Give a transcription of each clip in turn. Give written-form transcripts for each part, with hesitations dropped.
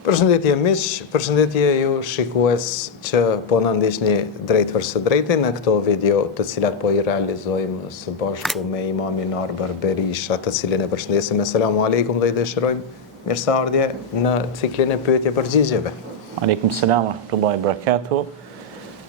Përshëndetje miq, përshëndetje ju shikues që po na ndiqni drejt për së drejti në këto video të cilat po i realizojmë së bashku me imamin Arber Berisha, të cilin e përshëndesim. Selamu alaikum dhe i dëshirojmë mirëseardhje në ciklin e pyetje përgjigjeve. Aleikum selam rahmetullahi barakatuh.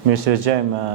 Mirësevgjejmë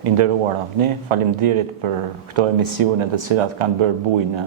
i nderuar avni. Faleminderit për këto emisione të cilat kanë bërë bujë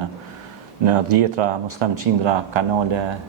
në dhjetra, mos them qindra kanale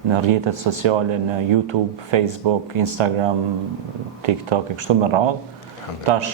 në rrjetet sociale, në YouTube, Facebook, Instagram, TikTok e kështu me radhë. Tash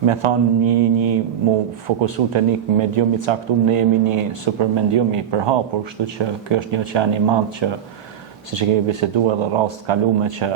me thonë një mu fokusu të një medium i caktuar, ne jemi një super medium i përhapur, kështu që kjo është një oqean i madh që siç e kemi biseduar edhe rast kalume që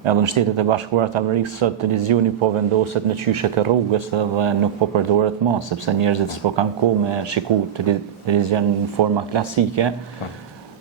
edhe në Shtetet e Bashkuara të Amerikës sot televizioni po vendoset në qyshet e rrugës dhe nuk po përdoret më, sepse njerëzit s'po kanë kohë me shiku televizion në forma klasike.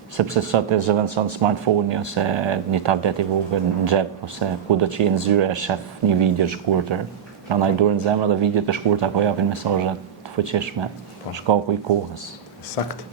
Sepse sot e zëvendëson smartphone ose një tablet i vogël në xhep ose kudo që je në zyre e shef një video të shkurtër. Prandaj durën zemra dhe videot e shkurtra po japin mesazhe të fuqishme për shkaku i kohës. Sakt.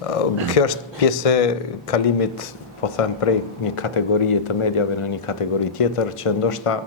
Kjo është pjesë e kalimit, po them, prej një kategorie të mediave në një kategori tjetër që ndoshta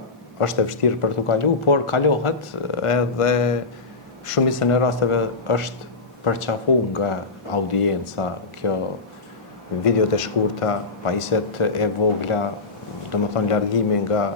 është e vështirë për t'u kalu, por kalohet edhe shumicën e rasteve është përqafu nga audienca kjo videot e shkurta, pajisjet e vogla, domethënë largimi nga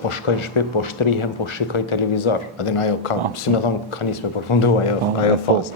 po shkojnë shtëpi, po shtrihen, po shikoj televizor. Edhe ajo ka, si më thon, ka nisë me përfundu ajo fazë.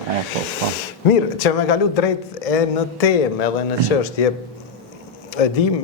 Mirë, që me kalu drejt e në temë edhe në çështje, e dim,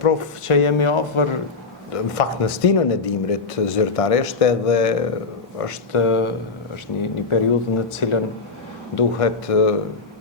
prof, që jemi afër, në fakt në stinën e dimrit zyrtarisht edhe është një periudhë në cilën duhet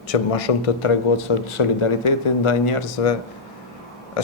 që më shumë të tregohet solidariteti ndaj njerëzve,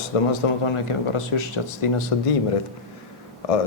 sidomos domethënë e kemi parasysh gjatë stinës së dimrit.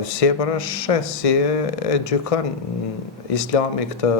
Si e parashes, si e gjykon Islami këtë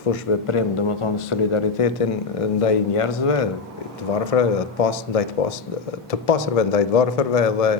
fushë veprim, domethënë solidaritetin ndaj njerëzve, të varfërve, të pasërve ndaj të varfërve dhe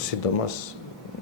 sidomos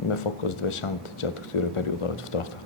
me fokus të veçantë gjatë këtyre periudhave të ftohta.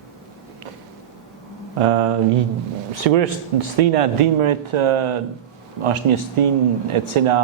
Sigurisht stina e dimrit është një stinë e cila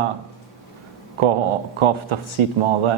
ka ftofësi të madhe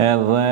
edhe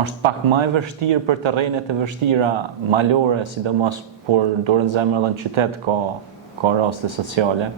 është pak më e vështirë për terrenet e vështira malore, sidomos por dorën zemrë edhe në qytet ka raste sociale.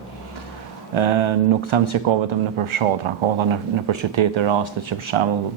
Nuk them që ka vetëm në përfshatra, ka edhe në për qytete raste që për shembull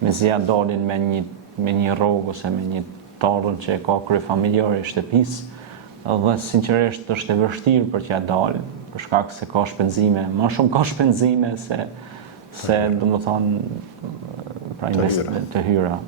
me zja dalin me një rrogë ose me një tarën që ka kryefamiljare i shtëpisë dhe sinqerisht është e vështirë për t'ja dalë, për shkak se ka shpenzime, më shumë ka shpenzime se domethënë pra investiment të hyra.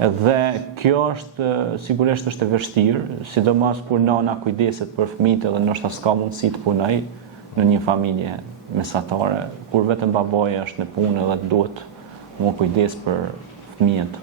Dhe kjo është sigurisht është e vështirë, sidomos kur nana kujdeset për fëmijët dhe ndoshta s'ka mundësi të punoj në një familje mesatare, kur vetëm babaja është në punë dhe duhet më kujdes për fëmijët,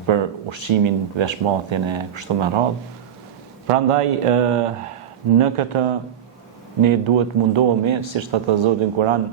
për ushqimin, veshmatjen e kështu me radhë. Prandaj në këtë ne duhet mundohemi, siç thotë Zoti në Kur'an,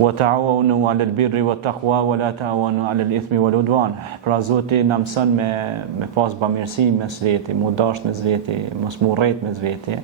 wa ta'awanu 'alal birri wat taqwa wa la ta'awanu 'alal ithmi wal 'udwan. Pra Zoti na mëson me pas bamirësi mes veti, mu dash mes veti, mos mu rrejt mes veti.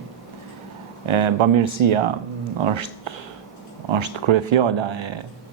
Bamirësia është kryefjala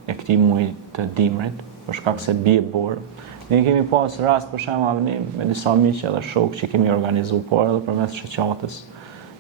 e këtij muaji të dimrit, për shkak se bie borë. Ne kemi pas rast për shembull me disa miq edhe shok që kemi organizuar, por edhe përmes shoqatës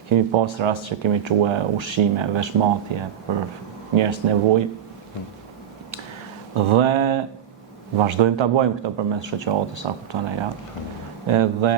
kemi pas rast që kemi çuë ushqime, veshmatje për njerëz nevojë. Dhe vazhdojmë ta bëjmë këtë përmes shoqatës, a kupton ja. Edhe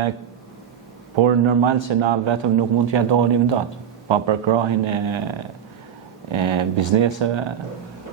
por normal se na vetëm nuk mund t'ja dalim dot, pa përkrahin e bizneseve,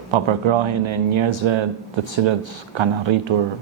pa përkrahin e njerëzve të cilët kanë arritur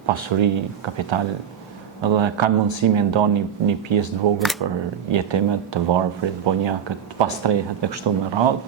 pasuri, kapital, edhe kanë mundësi me ndonë një pjesë të vogël për jetimet të varfrit, bonjakët, pastrehet dhe kështu me radhë.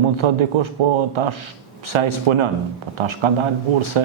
Mund të thotë dikush, po tash pse ai s'punon, po tash ka dalë burse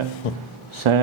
se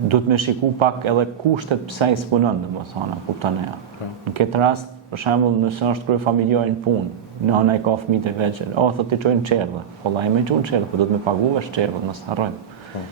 duhet me shiku pak edhe kushtet pse ai s'punon, domethënë, kupton ja. Në këtë rast, për shembull, nëse është kryefamiljari në punë, nëna i ka fëmijë të vegjël, thotë ti çojnë çerdhe. Po vllai më çon çerdhe, po duhet me paguash çerdhe, mos harrojmë.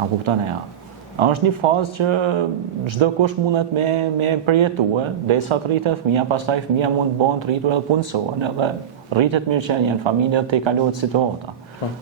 A kupton ja. Është një fazë që çdo kush mundet me përjetue, derisa të rritet fëmia, pastaj fëmia mund të bëhen të rritur edhe punësohen, edhe rritet mirëqenia në familje dhe të kalohet situata.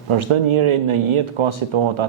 Për çdo njeri në jetë ka situata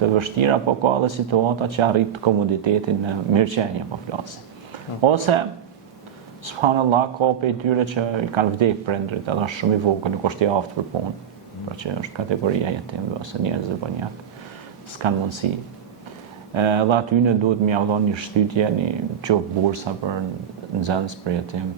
të vështira, po ka edhe situata që arrit komoditetin në mirëqenie, po flasim. Ose subhanallahu ka pe tyre që i kanë vdekë prindrit, edhe është shumë i vogël, nuk është i aftë për punë, pra që është kategoria jetimëve ose njerëzve banjak, s'kan mundësi. Edhe aty në duhet më ia një shtytje, një qoftë bursa për nxënës për jetim,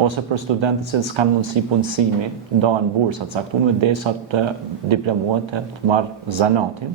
ose për studentët që s'kan mundësi punësimi, ndahen bursa të caktuara derisa të diplomohet të marrë zanatin.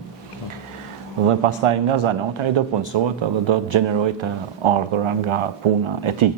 Dhe pastaj nga zanati ai do punësohet edhe do të gjenerojë të ardhura nga puna e tij.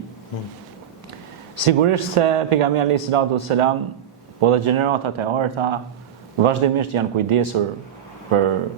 Sigurisht se pejgamberi alayhis salam, po dhe gjeneratat e arta vazhdimisht janë kujdesur për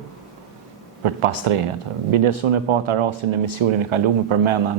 të pastrehet. Bilesun e pata rastin në misionin e kaluar përmenda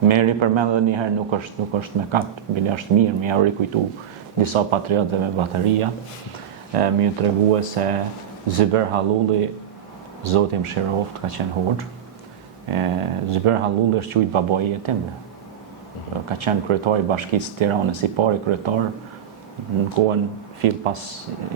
Meri përmend edhe një herë nuk është me kap, bile është mirë, më ja rikujtu disa patriotëve me bateria. Më ju tregua se Zyber Hallulli, Zoti mëshiroft, ka qenë hoxh. Zyber Hallulli është quajtur babai i jetimëve. Ka qenë kryetari i Bashkisë së Tiranës, i pari kryetar në kohën fill pas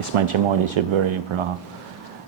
Ismail Qemali që bëri pra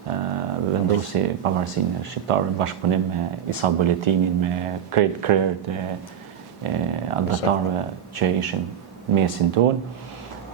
vendosi pavarësinë e shqiptarëve në bashkëpunim me Isa Buletinin, me krerët e advetarëve që ishin mesin tonë,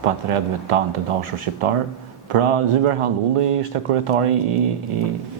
patriotëve tanë të dashur shqiptarë. Pra Zyber Hallulli ishte kryetari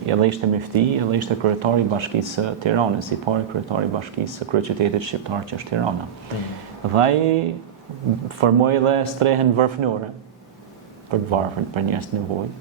edhe ishte mufti, edhe ishte kryetari i Bashkisë së Tiranës, i pari kryetari i Bashkisë së kryeqytetit shqiptar që është Tirana. Dhe ai formoi edhe strehen varfënore për të varfër, për njerëz të nevojë.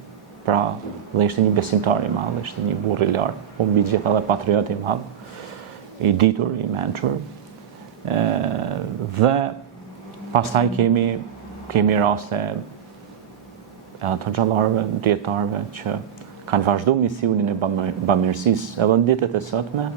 Pra, dhe ishte një besimtar i madh, ishte një burr i lartë, po mbi gjithë edhe patriot i madh, i ditur, i mençur. Dhe pastaj kemi raste edhe të xhallarëve, dietarëve që kanë vazhduar misionin e bamirësisë edhe në ditët e sotme.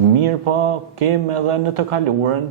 Mirë po kemi edhe në të kaluarën,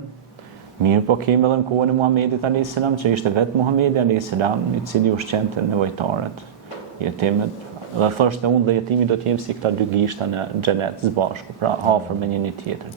mirë po kemi edhe në kohën e Muhamedit alayhis salam, që ishte vetë Muhamedi alayhis salam, i cili ushqente nevojtarët, jetimet, dhe thoshte unë dhe jetimi do t'jem si këta dy gishta në xhenet së bashku, pra afër me njëri tjetrin.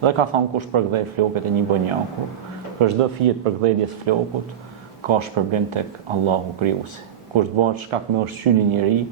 Dhe ka thonë kush përkthej flokët e një bonjaku, për çdo fije të përkthjes flokut, ka shpërblim tek Allahu krijuesi. Kur të bëhet shkak me ushqyer një njeri,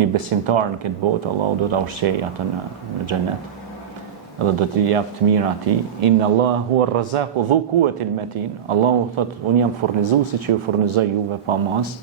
një besimtar në këtë botë, Allahu do ta ushqejë atë në xhenet. Edhe do t'i jap të mira atij. Inna Allahu huwa ar-razzaqu dhu quwwatil matin. Allahu thotë unë jam furnizuesi që ju furnizoj juve pa mas.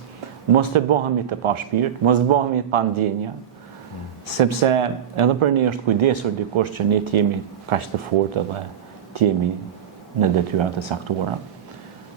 Mos të bëhemi të pa shpirt, mos të bëhemi pa ndjenja, sepse edhe për ne është kujdesur dikush që ne të jemi kaq të fortë dhe të jemi në detyrat e saktuara.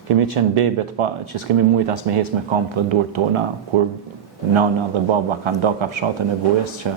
Kemi qenë bebet që s'kemi mujt as me ecë me këmbë të durët tona, kur nana dhe baba kanë nda kafshatë e nevojës që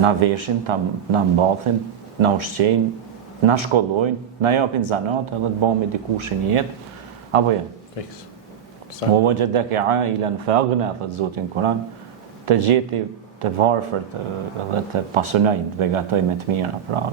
na veshin, na mbathin, na ushqejnë, na shkollojnë, na japin zanat edhe të bëhemi dikush në jetë, apo jo? Wa wajadaka ailan faghna, thot Zoti në Kur'an, të gjeti të varfërt dhe të pasunojnë, të begatoj me të mira, pra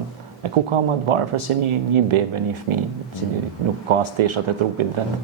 e ku ka më të varfër se një bebe, një fëmijë, i cili nuk ka as teshat e trupit vetë,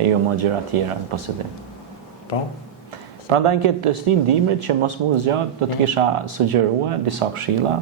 e jo më gjëra tjera në posedim. Po. Prandaj këtë stin dimrit që mos mu zgjat, do të kisha sugjeruar disa këshilla.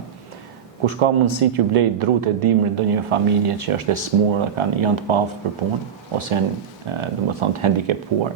Kush ka mundësi t'ju blej drut e dimrit do një familje që është e smurë dhe janë të paftë për punë, ose domethënë të handikepuar,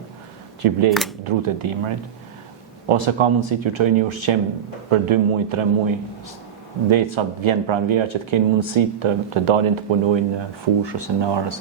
që blej drut e dimrit, ose ka mundësi t'ju çojë një ushqim për 2 muaj, 3 muaj, derisa të vjen pranvera që të kenë mundësi të dalin të punojnë në fushë ose në arës,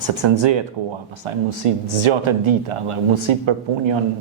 sepse nxehet koha, pastaj mundësi të zgjatet dita dhe mundësitë për punë janë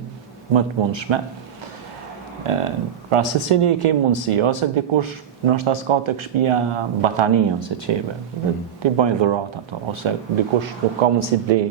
më të mundshme. Pra secili ke mundësi, ose dikush ndoshta s'ka tek shtëpia batania ose çeve, ti bëjnë dhuratë ato, ose dikush nuk ka mundësi të blej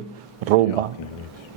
rroba,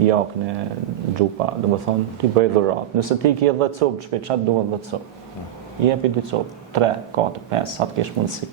jakne, xhupa, domethënë ti bëj dhuratë. Nëse ti ke 10 copë, shpejt çat duhet 10 copë. I jepi 2 copë, 3, 4, 5, sa të kesh mundësi.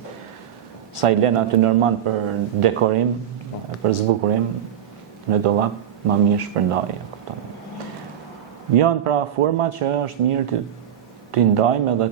Sa i lën aty normal për dekorim, për zbukurim në dollap, më mirë shpërndaje, kupton. Janë pra forma që është mirë të ndajmë edhe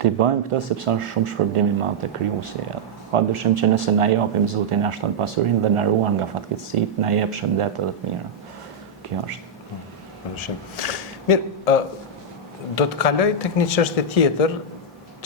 të bëjmë këtë sepse është shumë shpërblim i madh te krijuesi. Pa dyshim që nëse na japim Zoti na shton pasurinë dhe na ruan nga fatkeqësitë, na jep shëndet edhe të mira. Kjo është. Pa dyshim. Mirë, Do të kaloj tek një çështje tjetër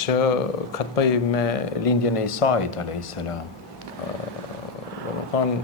që ka të bëjë me lindjen e Isait alayhis salam. Domethënë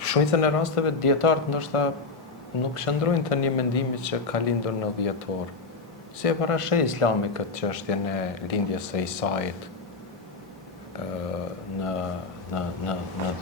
shumicën e rasteve dietarët ndoshta nuk qëndrojnë të një mendimi që ka lindur në dhjetor. Si e parashej Islami këtë çështjen e lindjes së Isait në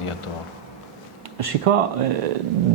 dhjetor? Shiko,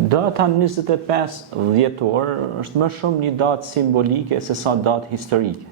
data 25 dhjetor është më shumë një datë simbolike se sa datë historike.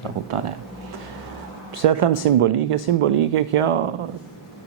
Ta kuptane. Pse them simbolike? Simbolike kjo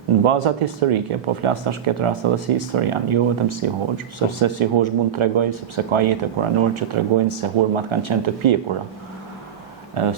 në bazat historike, po flas tash këtë rast edhe si historian, jo vetëm si hoxh, sepse si hoxh mund të tregoj sepse ka ajete kuranore që tregojnë se hurmat kanë qenë të pjekura.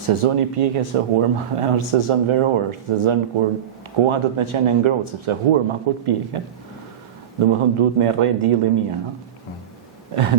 Sezoni i pjekjes së hurmave është sezon veror, sezon kur koha do të më qenë ngrohtë, sepse hurma kur të pjeket, domethënë duhet me rre dielli mirë, ha.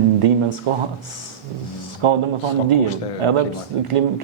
Ndimën s'ka domethënë diell. Edhe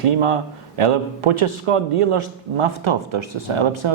klima, edhe po që s'ka diell është maftoft, është se edhe pse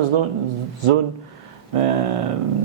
zonë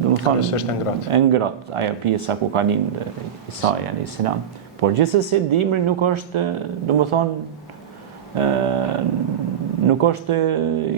domethënë është ngrohtë. E ngrohtë ajo pjesa ku ka lindë Isa alayhis salam. Por gjithsesi dimri nuk është domethënë nuk është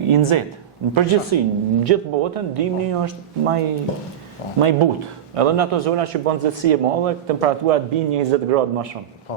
i nxehtë. Në përgjithësi, në gjithë botën dimri është më i butë. Edhe në ato zona që bën nxehtësi e madhe, temperaturat bijnë 20 gradë më shumë. Po.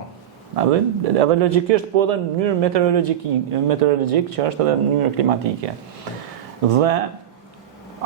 Edhe logjikisht po edhe në mënyrë meteorologjik që është edhe në mënyrë klimatike. Dhe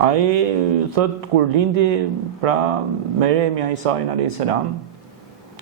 ai thot kur lindi pra Meremi Isa alayhis salam,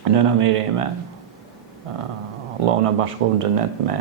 nëna Mereme, Allahu na bashkon në xhenet me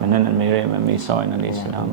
nënën Mereme me Isa alayhis salam.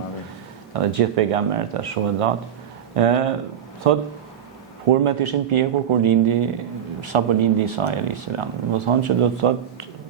Edhe gjithë pejgamberët e shuhadat. Thot hurmet ishin pjekur kur sapo lindi Isa alayhis salam. Do thonë që do të thotë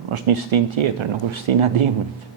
është një stin tjetër, nuk është stin adimit.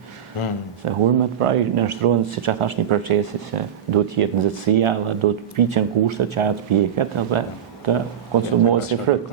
Se hurmet pra i nështrojnë, siç e thash, një procesi se duhet jetë nxehtësia dhe duhet piqen kushtet që ajo të pjeket edhe të konsumohet si fryt.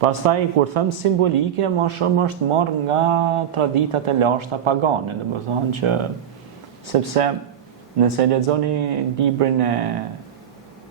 Pastaj kur them simbolike, më shumë është marrë nga traditat e lashta pagane, domethënë që sepse nëse lexoni librin e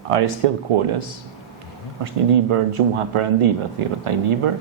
Aristill Koles, është një libër Gjuha Perëndive, thirrët ai libër,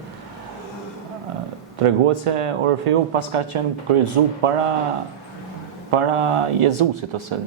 tregohet se Orfeu pas ka qenë kryqëzu para Jezusit ose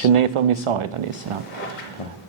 që ne i thomi Isait alayhis salam.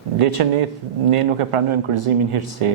Le që ne nuk e pranojmë kryqëzimin hiç si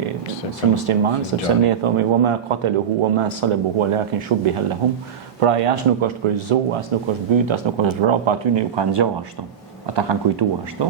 musliman, sepse ne i thomi wa ma qataluhu wa ma salabuhu walakin shubbiha lahum. Pra ai as nuk është kryqëzu, as nuk është byt, as nuk është vrap, aty ne u kanë ngjall ashtu. Ata kanë kujtuar ashtu.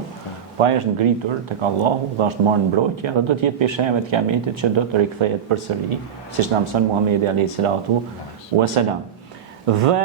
Po ai është ngritur tek Allahu dhe është marrë në mbrojtje dhe do të jetë peshëve të kiametit që do të rikthehet përsëri, siç na mëson Muhamedi alayhis salatu wa salam. Dhe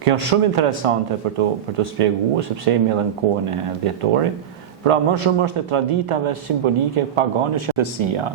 kjo është shumë interesante për të shpjeguar sepse jemi edhe në kohën e dhjetorit. Pra më shumë është e traditave simbolike pagane që tësia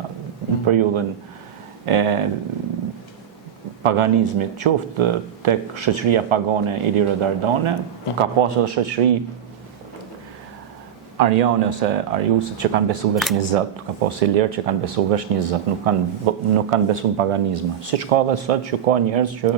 në periudhën e paganizmit, qoftë tek shoqëria pagane iliro-dardane, ka pasur edhe shoqëri Ariane ose Ariusit që kanë besuar vesh një Zot, ka pasur ilirë që kanë besuar vesh një Zot, nuk kanë besuar në paganizëm. Siç ka edhe sot që ka njerëz që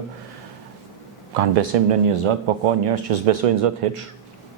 kanë besim në një Zot, po ka njerëz që s'besojnë Zot hiç.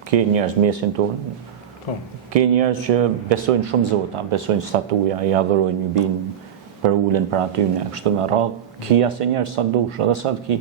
Ke njerëz mesin tonë. Po. Ke njerëz që besojnë shumë Zota, besojnë statuja, i adhurojnë, i bin për ulën për aty ne, kështu me radhë. Ki asë njerëz sa dush, edhe sot ki.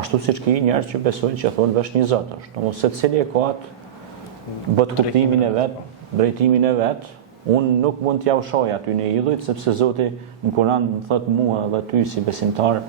Ashtu siç ki njerëz që besojnë që thonë vesh një Zot është. Domosdoshmë secili e ka bot kuptimin e vet, drejtimin e vet. Unë nuk mund t'ja ushoj aty në idhujt, sepse Zoti në Kur'an më thot mua dhe ty si besimtar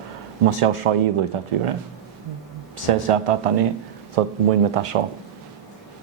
mos ja ushoj idhujt atyre. Pse se ata tani thot mujnë me ta shoh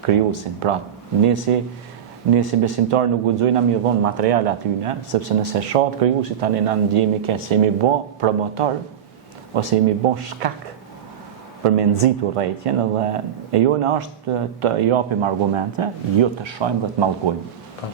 krijuesin. Pra, ne si besimtar nuk guxojna mi dhon material atyne, sepse nëse shohat krijuesi tani na ndjehemi keq, se jemi bë promotor ose jemi bë shkak për me nxitur rrethjen dhe e jona është të japim argumente, jo të shojmë dhe të mallkojmë.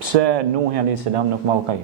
Pse Nuhi alayhis salam nuk mallkoi?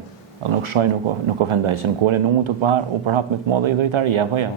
Nuk shoj, nuk ofendoi, se në kohën e Nuhut u përhap me të madhe idhujtaria, apo jo?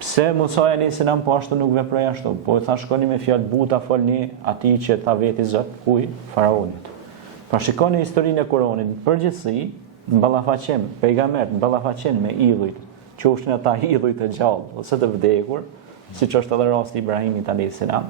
Pse Musa alayhis salam po ashtu nuk veproi ashtu? Po tha shkoni me fjalë buta folni atij që ta veti Zot, kuj? Faraonit. Pra shikoni historinë e Kuranit, përgjithësi mballafaqem, pejgambert mballafaqen me idhujt, qofshin ata idhuj të gjallë ose të vdekur, siç është edhe rasti i Ibrahimit alayhis salam,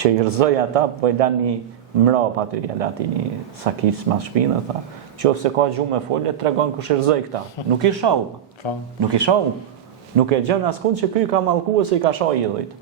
që i rrëzoi ata, po i dani mrapa aty ja lati një sakis mas shpinë dhe tha, qofse ka gjumë me folje, tregon kush e rëzoj këta. Nuk i shau. Nuk i shau. Nuk e gjën askund që ky ka mallku ose i ka shau idhujt.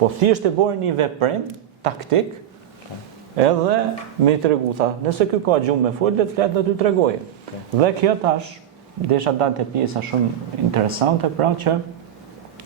Po thjesht e bërë një veprim taktik, edhe me i tregu tha, nëse ky ka gjumë me folje, flet do t'ju tregoje. Dhe kjo tash desha dalë te pjesa shumë interesante, pra që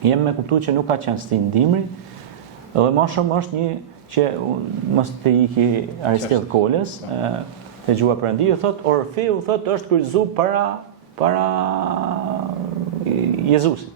jem me kuptu që nuk ka qenë sti ndimri, dhe më shumë është një që mos të iki Aristill Koles, te gjua Perëndijë, thot Orfeu thot është kryqëzu para Jezusit.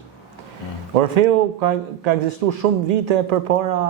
Orfeu ka ekzistuar shumë vite përpara,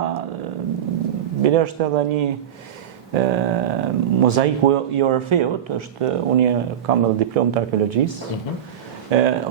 bile është edhe një mozaiku i Orfeut, unë kam edhe diplomë të arkeologjisë,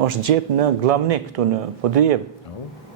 është gjetë në Glamnik këtu në Podrijev.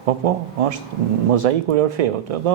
Po, është mozaiku i Orfeut. Edhe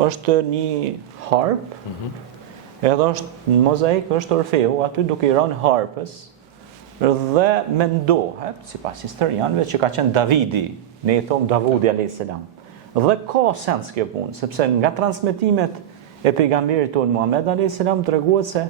është një harp, edhe është mozaik është Orfeu, aty duke i rënë harpës, dhe mendohet, sipas historianëve, që ka qenë Davidi, ne i thom Davudi alayhis salam. Dhe ka sens kjo punë, sepse nga transmetimet e pejgamberit tonë Muhammed alayhis salam treguohet se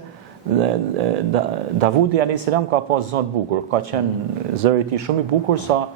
Davudi alayhis salam ka pas zot bukur, ka qenë zëri i tij shumë i bukur, sa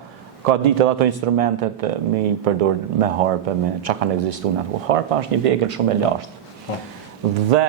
ka ditë edhe ato instrumentet me i përdor me harpe, me çka kanë ekzistuar aty. Harpa është një vegël shumë e lashtë. Dhe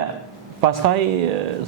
pastaj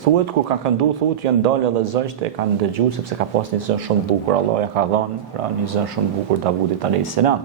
thuhet kur kanë këndu, thuhet janë dalë edhe zogj e kanë dëgjuar sepse ka pas një zë shumë bukur, Allah ja ka dhënë, pra një zë shumë bukur Davudit alayhis salam.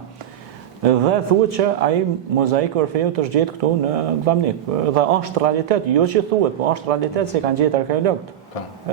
Dhe thuhet që ai mozaiku Orfeut është gjetë këtu në Glamnik. Dhe është realitet, jo që thuhet, po është realitet se kanë gjetë arkeologët.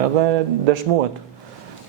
Edhe dëshmohet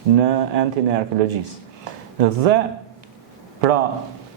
në entin e arkeologjisë. Dhe pra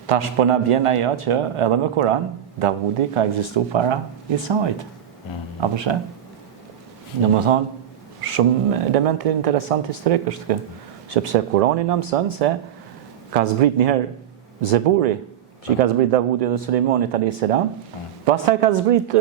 tash po na bjen ajo që edhe me Kur'an Davudi ka ekzistuar para Isait. Apo she? Domethënë shumë element interesant historik është kjo, sepse Kurani na mëson se ka zbrit një herë Zeburi, që i ka zbrit Davudi dhe Sulejmanit alayhis salam, pastaj ka zbrit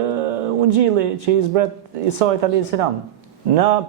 Ungjilli që i zbret Isait alayhis salam. Na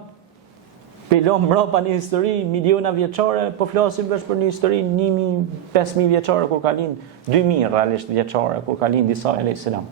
pilon mbrapa një histori miliona vjeçare, po flasim veç për një histori 1500 vjeçare kur ka lind, 2000 realisht vjeçare kur ka lind Isa alayhis salam.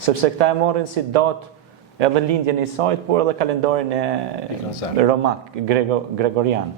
Sepse këta e marrin si datë edhe lindjen e Isait, por edhe kalendarin e romak, gregorian.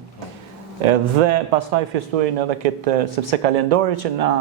Dhe pastaj festojnë edhe këtë, sepse kalendari që na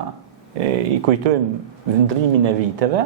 i kujtojmë ndrimin e viteve,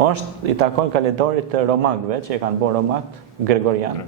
është i takon kalendarit të romakëve që e kanë bërë romakët gregorian.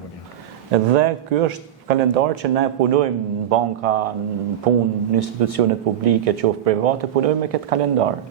Dhe ky është kalendar që ne punojmë në banka, në punë, në institucionet publike, qoftë private, punojmë me këtë kalendar.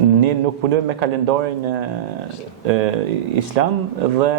Ne nuk punojmë me kalendarin islam dhe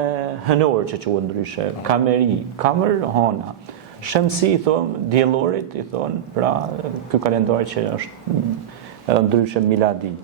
hënor që quhet ndryshe, kameri, kamër, hona. Shemsi i thon diellorit, i thon, pra ky kalendar që është edhe ndryshe miladi,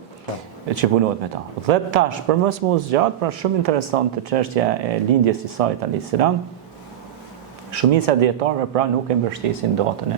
që punohet me ta. Dhe tash, për mos më zgjat, pra shumë interesante çështja e lindjes së Isait alayhis salam. Shumica e dietarëve pra nuk e mbështesin datën e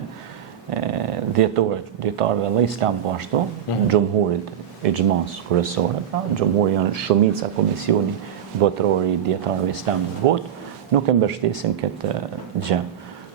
dietarëve dhe islam po ashtu, xhumhurit e xhmas kryesore, pra xhumhuri janë shumica komisioni botëror i dietarëve islam në botë, nuk e mbështesin këtë gjë.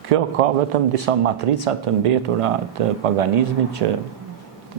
Kjo ka vetëm disa matrica të mbetura të paganizmit që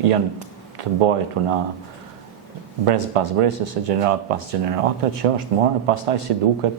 janë të bajtuna brez pas brez, ose gjenerat pas generate, që është marrë, pastaj si duket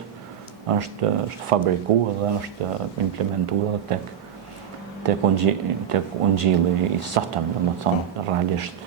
është fabrikuar dhe është implementuar tek Ungjilli i sotëm, domethënë realisht,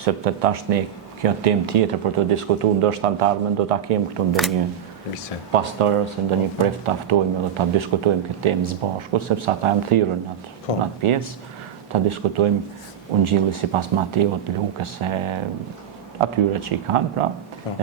sepse tash ne kjo temë tjetër për të diskutuar, ndoshta në të ardhmen do ta kemi këtu ndonjë pastor ose ndonjë pref ta ftojmë dhe ta diskutojmë këtë temë së bashku, sepse ata janë thirrur në atë pjesë, ta diskutojmë Ungjilli sipas Mateut, Lukës e atyre që i kanë, pra,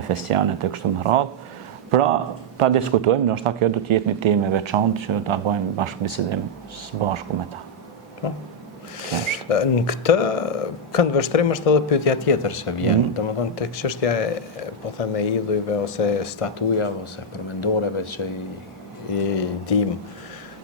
efesianët e kështu me radhë. Pra, ta diskutojmë, ndoshta kjo do të jetë një temë e veçantë që ta bëjmë bashkëbisedim së bashku me ta. Në këtë këndvështrim është edhe pyetja tjetër që vjen, domethënë tek çështja e po them e idhujve ose statujave ose përmendoreve që i dim.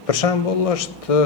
Për shembull është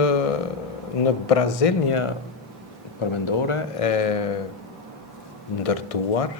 në Brazil një përmendore e ndërtuar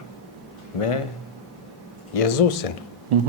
me Jezusin,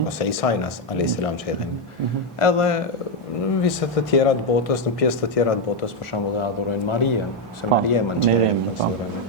ose Isainas alayhis salam që edhim. Edhe në viset të tjera të botës, në pjesë të tjera të botës, për shembull e adhurojnë Mariam, ose Mariamën që konsiderojnë.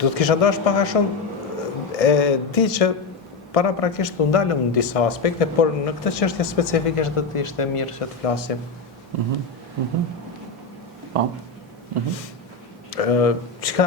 Do të kisha dash pak a shumë E di që para prakisht u ndalëm në disa aspekte, por në këtë çështje specifikisht do të ishte mirë që të flasim. Po. Çka,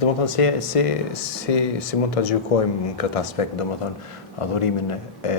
domethënë si mund ta gjykojmë në këtë aspekt, domethënë adhurimin e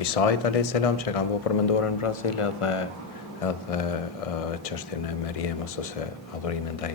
Isait alayhis salam që kanë bërë përmendore në Brazil edhe çështjen e Meriemës ose adhurimin ndaj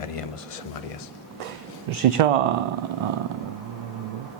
Meriemës ose Marias. Shiqa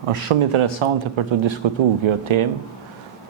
është shumë interesante për të diskutuar kjo temë,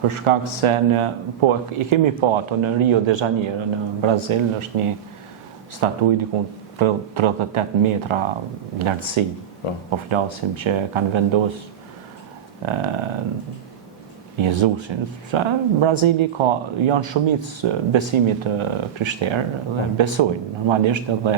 për shkak se i kemi pa ato në Rio de Janeiro, në Brazil, është një statuj diku 38 metra lartësi. Po flasim që kanë vendos Jezusin. Brazili janë shumicë besimit krishterë dhe besojnë. Normalisht edhe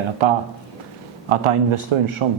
ata investojnë shumë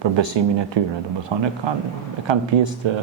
për besimin e tyre, domethënë e kanë pjesë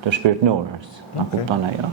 të shpirtërorës, na kupton ajo.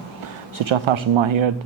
Siç thash më herët,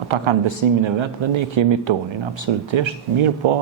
ata kanë besimin e vet dhe ne kemi tonin, absolutisht. Mirë, po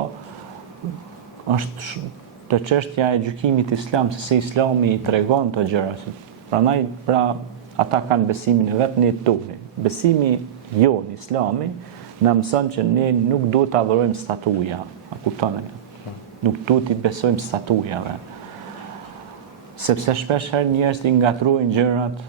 është të çështja e gjykimit islam, se Islami i tregon këto gjëra. Prandaj ata kanë besimin e vet, ne tonin. Besimi jon Islami na mëson që ne nuk duhet të adhurojmë statuja, a kupton ajo? Nuk duhet të besojmë statujave. Sepse shpesh herë njerëzit i ngatrojnë gjërat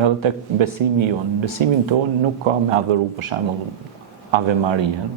edhe tek besimi jon. Besimin ton nuk ka me adhuru për shembull Ave Marien.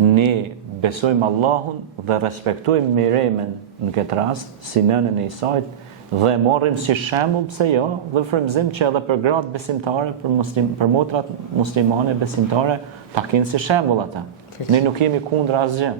Ne besojmë Allahun dhe respektojmë Meremen në këtë rast si nënën e Isait dhe morrim si shembull, pse jo, dhe frymëzim që edhe për gratë besimtare, për motrat muslimane besimtare, ta kenë si shembull ata. Ne nuk jemi kundër asgjë.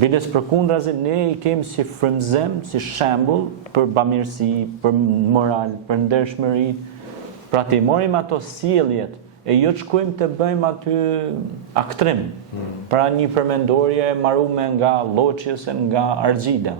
Biles përkundrazi, ne i kemi si frymëzim, si shembull për bamirësi, për moral, për ndershmëri. Pra të morim ato sjelljet e jo të shkojmë të bëjmë aty aktrim. Pra një përmendorje marume nga Lloçi ose nga Argjida.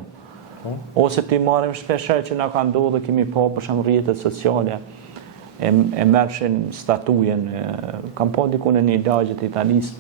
Ose të marrim shpeshherë që na ka ndodhur, kemi pa për shembull rrjetet sociale e merrshin statujen, kam pa diku në një lagje të Italisë,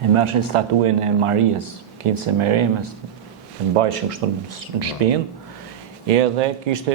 e merrshin statujen e Marias, kinse Meremës, e mbajshin kështu në shpinë, edhe ishte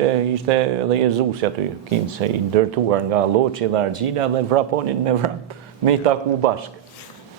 edhe Jezusi aty, kinse i ndërtuar nga Lloçi dhe Argjida dhe vraponin me i taku bashk.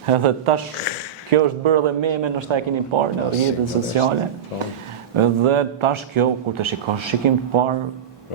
Edhe tash kjo është bërë dhe meme, ndoshta e keni parë në rrjetet sociale. Dhe tash kjo, kur të shikosh shikim të parë,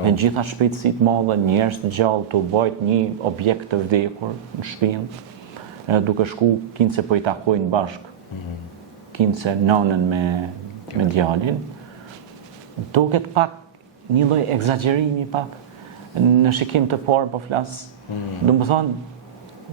me gjitha shpejtësi të madhe, njerëz të gjallë të bajt një objekt të vdekur në shpinë, duke shku kinse po i takojnë bashk, kinse nonën me djalin, duket pak një lloj egzagjerimi pak në shikim të parë po flas. Domethënë,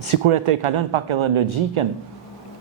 sikur e te i kalon pak edhe logjikën,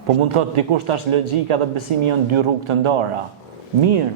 po mund thotë dikush tash logjika dhe besimi janë dy rrugë të ndara. Mirë,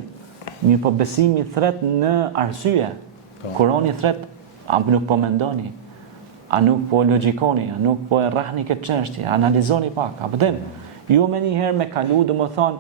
po besimi thret në arsye. Kurani thret, a nuk po mendoni, a nuk po logjikoni, a nuk po e rrahni këtë çështje, analizoni pak, a përdem. Jo me njëherë me kalu, domethënë,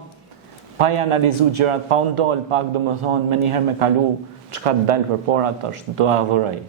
pa i analizu gjërat, pa u ndal pak, domethënë, me njëherë me kalu, çka të dalë përpara tash do adhuroj.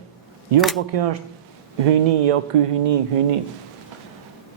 Jo, po kjo është hyni, jo ky hyni.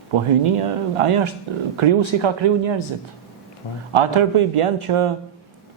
Po hyni, ajo është krijuesi ka kriju njerëzit. Atëherë po i bën që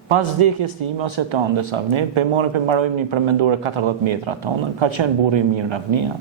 pas vdekjes time ose tonë, sa ne pe mbarojmë një përmendore 40 metra tonë, ka qenë burri i mirë në avnia.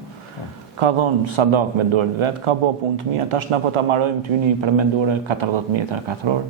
Ka dhënë sadak me dorën vet, ka bë punë të mira, tash na po ta marrojmë ty një përmendore 40 metra katror.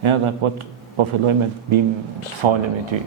Edhe po fillojmë bim falemi ty.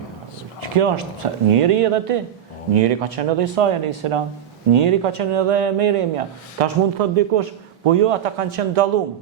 Kjo është njëri edhe ti, njëri ka qenë edhe Isa alayhis salam, njëri ka qenë edhe Meremja. Tash mund të thotë dikush, po jo, ata kanë qenë dallum.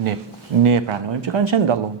Ne pranojmë që kanë qenë dallum.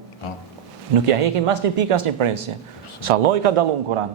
Nuk ja hekim as një pikë as një presje. Sa Allah i ka dalluar në Kur'an.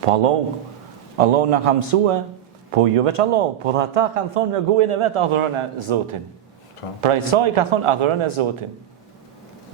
Po Allah na ka mësue, po jo veç Allah, por ata kanë thonë në gojën e vet adhurojnë Zotin. Pra Isa i ka thonë adhurojnë Zotin.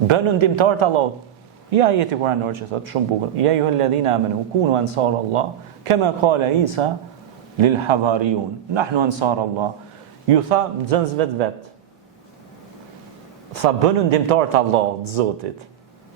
Bënu ndihmtar të Allahut. Ja ajeti kuranor që thotë shumë bukur. Ja ayyuhalladhina amanu kunu ansar Allah, kama qala Isa lil havariyun. Nahnu ansar Allah. Ju tha nxënësve vet. Tha bënu ndihmtar të Allahut, Zotit.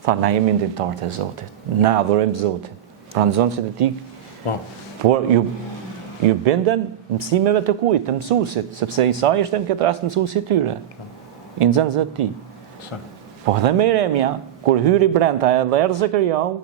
Tha na jemi ndihmtar të Zotit. Na adhurojmë Zotin. Pra nxënësit e tij, por ju binden mësimeve të kujt, të mësuesit, sepse Isa ishte në këtë rast mësuesi i tyre, i nxënësve të tij. Po dhe Meremja, kur hyri brenda edhe erdhi Zakariau,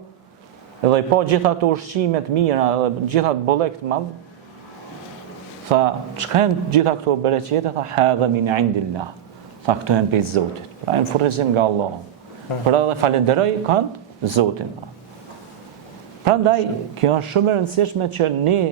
edhe i po gjitha ato ushqimet mira, edhe gjitha ato bollek të madh, tha, çka janë gjitha këto bereqete? Tha, hadha min indillah. Tha, këto janë prej Zotit. Pra janë furnizim nga Allahu. Por edhe falenderoj kanë Zotin. Prandaj, kjo është shumë e rëndësishme që ne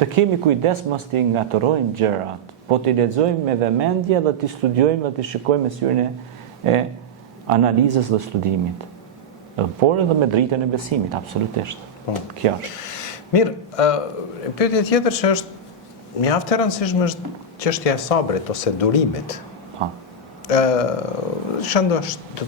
të kemi kujdes mos t'i ngaturojmë gjërat, po t'i lexojmë me vëmendje dhe t'i studiojmë dhe t'i shikojmë me syrin e analizës dhe studimit. Por edhe me dritën e besimit, absolutisht. Kjo është. Mirë, pyetje tjetër që është mjaft e rëndësishme është çështja e sabrit ose durimit.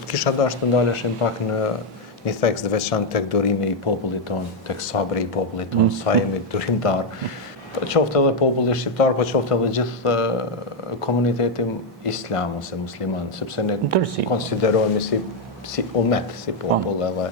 Kisha dashur të ndaleshim pak në një tekst veçantë tek durimi i popullit ton, tek sabri i popullit ton, sa jemi durimtar. Qoftë edhe populli shqiptar, po qoftë edhe gjithë komuniteti islam ose musliman, sepse ne konsiderohemi si umet, si popull, edhe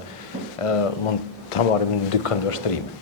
mund ta marrim në dy këndvështrime.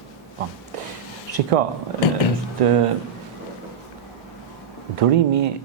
Shiko, durimi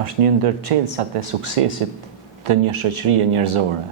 është një ndër çelësat e suksesit të një shoqërie njerëzore.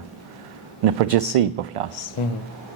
Në përgjithësi po flas.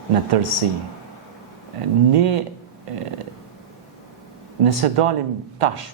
Në tërësi. Nëse dalim tash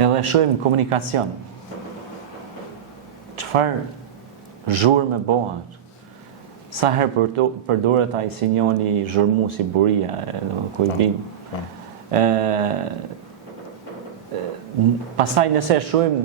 edhe shohim komunikacion, çfarë zhurmë bëhet? Sa herë përdoret ai sinjali zhurmuesi buria, ku i bin. Pastaj nëse shohim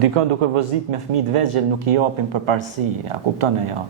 dikon duke vozit me fëmijë të vegjël nuk i japim përparësi, a kupton ajo?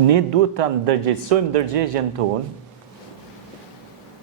Ne duhet ta ndërgjegjësojmë ndërgjegjen tonë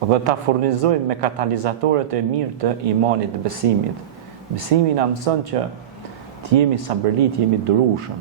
dhe ta furnizojmë me katalizatorët e mirë të imanit, të besimit. Besimi na mëson që të jemi sabërli, të jemi durueshëm.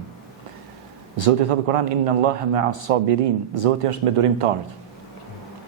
Zoti thotë në Kur'an inna Allaha ma'as sabirin, Zoti është me durimtarët.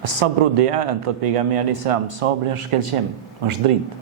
As-sabru di'an, thot pejgamberi alayhis salam, sabri është shkëlqim, është dritë.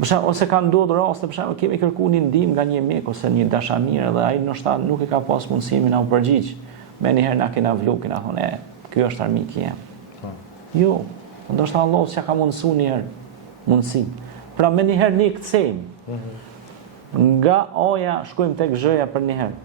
Ose ka ndodhur raste, për shembull, kemi kërkuar një ndihmë nga një mik ose një dashamir dhe ai ndoshta nuk e ka pas mundësimin na u përgjigj. Me njëherë na kena vlu, kena thonë, ky është armik i jam. Jo, ndoshta Allahu s'ja ka mundësuar një herë mundësi. Pra me njëherë ne kthejmë. Nga oja shkojmë tek zhëja për një herë.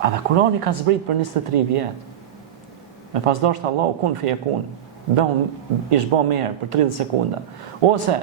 A dhe Kurani ka zbrit për 23 vjet. Me pas dashur Allahu kun fiyekun. Ish bë më herë për 30 sekonda. Ose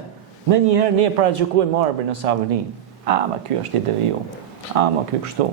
me njëherë ne paragjykojmë arbrin ose avnin. Ma ky është i deviju. Ma ky kështu.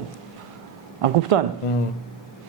A kupton?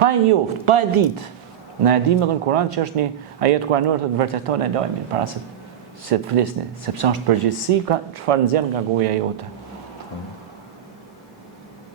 Pa e njoft, pa e ditë. Na e dimë edhe në Kur'an që është një ajet kuranor të vërteton e lajmin para se të flisni, sepse është përgjithësi çfarë nxjerr nga goja jote.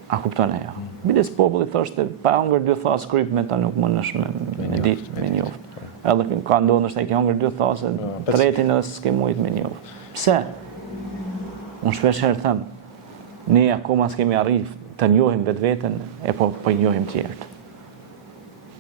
A kupton ajo? Biles populli thoshte pa hungër dy thas kryp me ta nuk mundesh me ditë, me njoft. Edhe ka ndodhur se ke hungër dy thasë, tretin edhe s'ke mujt me njoft. Pse? Unë shpesh herë them, ne akoma s'kemi arritur të njohim vetveten e po njohim tjerët.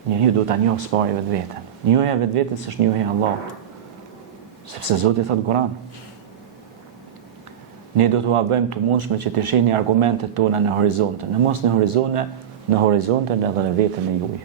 Njeriu duhet ta njohë s'pari vetveten. Njohja vetveten s'është njohja e Allahut. Sepse Zoti thotë në Kur'an. Ne do t'ua bëjmë të mundshme që të shihni argumentet tona në horizonte, në mos në horizonte edhe në veten e juaj.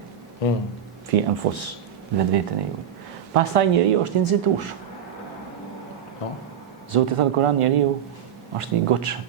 Fi anfus, në veten e juaj. Pastaj njeriu është i nxituar. Zoti thotë në Kur'an njeriu është i gotshëm.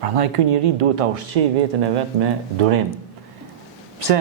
Prandaj ky njeri duhet ta ushqejë veten e vet me durim. Pse?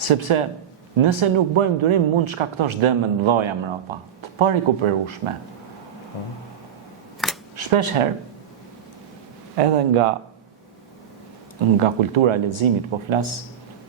Sepse nëse nuk bëjmë durim mund të shkaktosh dëme të mëdha mbrapa, të parikuperueshme. Shpesh herë edhe nga kultura e leximit po flas,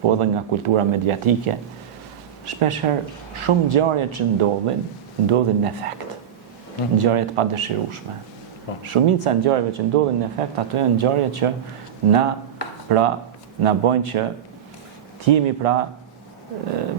po edhe nga kultura mediatike, shpesh herë shumë ngjarje që ndodhin në efekt. Ngjarje të padëshirueshme. Shumica e ngjarjeve që ndodhin në efekt, ato janë ngjarje që na bojnë që t'jemi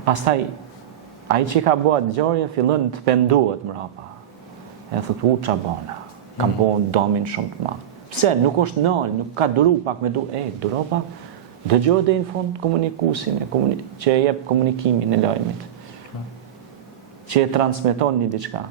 pastaj ai që ka bëu ngjarje fillon të pendohet mbrapa. E thotë ç'a bona. Kam bëu domin shumë të madh. Pse nuk është nal, nuk ka duru pak me duro pak. Dëgjoj deri në fund komunikuesin që e jep komunikimin e lajmit. Që e transmeton një diçka.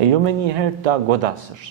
E jo me një herë ta godasësh.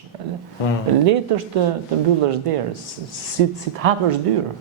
Letë është të mbyllësh derë, si të hapësh dyrë.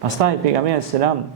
Pastaj pejgamberi selam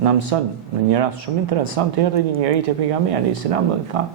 na mëson në një rast shumë interesant erdhi një njerëz te pejgamberi selam dhe tha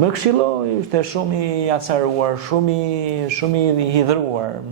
Më këshilloi, ishte shumë i acaruar, shumë i hidhruar.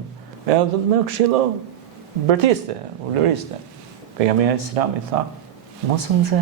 Edhe më këshilloi, bërtiste, ulëriste. Pejgamberi Islam i tha, mos u nxe,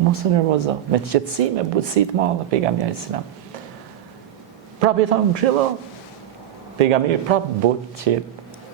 mos u nervozo, me qetësi, me butësi të madhe pejgamberi Islam. Prapë i tha, më këshilloi. Pejgamberi prapë butë, qet,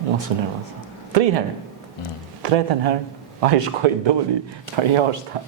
mos u nervozo. 3 herë. 3 herë, ai shkoi doli për jashtë.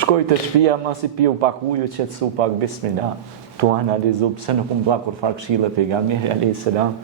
Shkoi te shtëpia, mos i piu pak ujë, qetësu pak bismillah. Tu analizu pse nuk më kur far këshille pejgamberi alayhis salam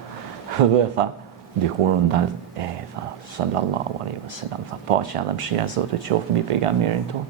dhe tha, dikur u ndal, tha sallallahu alaihi wasallam, tha paqja dhe mëshira e Zotit qoftë mbi pejgamberin ton.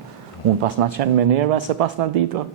Unë pas na qenë me nerva se pas na ditur.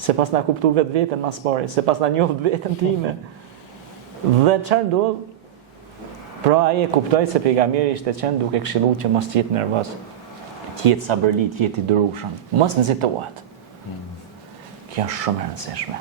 Se pas na kuptu vetveten mas pari, se pas na njoh veten time. Dhe çfarë ndodh? Pra ai e kuptoi se pejgamberi ishte qenë duke këshilluar që mos jetë nervoz, të jetë sabërli, të jetë i durueshëm, mos nxitohet. Kjo është shumë e rëndësishme.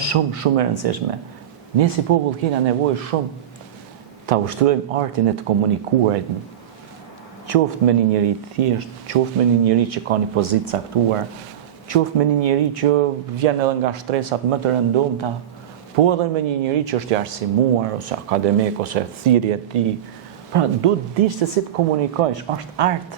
Shumë e rëndësishme. Ne si popull kena nevojë shumë ta ushtrojmë artin e të komunikuarit, qoftë me një njeri të thjesht, qoftë me një njeri që ka një pozitë caktuar, qoftë me një njeri që vjen edhe nga shtresat më të rëndomta, po edhe me një njeri që është i arsimuar, ose akademik, ose thirrje e tij. Pra, duhet dish se si të komunikojsh, është art.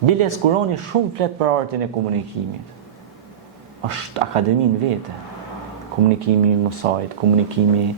Biles Kurani shumë flet për artin e komunikimit. Është akademi në vete. Komunikimi i Musait, komunikimi i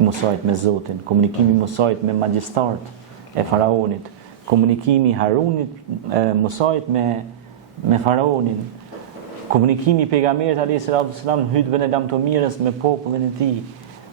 Musait me Zotin, komunikimi i Musait me magjistart e faraonit, komunikimi i Harunit Musait me faraonin, komunikimi i pejgamberit alayhis salam në hutbën e lamtomirës me popullin e tij,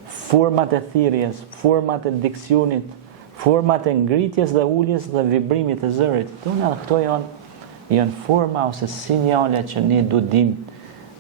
format e thirrjes, format e diksionit, format e ngritjes dhe uljes dhe vibrimit të zërit. Këto janë forma ose sinjale që ne duhet dim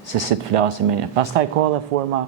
se si të flasim me një. Pastaj ka edhe forma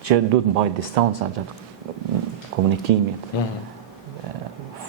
që duhet mbajt distanca gjatë komunikimit.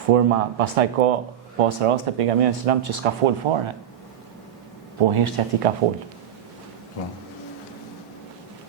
Forma, pastaj ka pas raste pejgamberi Islam që s'ka fol fare, po heshtja ti ka fol.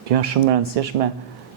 Kjo është shumë e rëndësishme,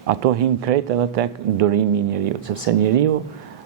ato hin krejt edhe tek durimi i njeriu, sepse njeriu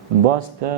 mbas të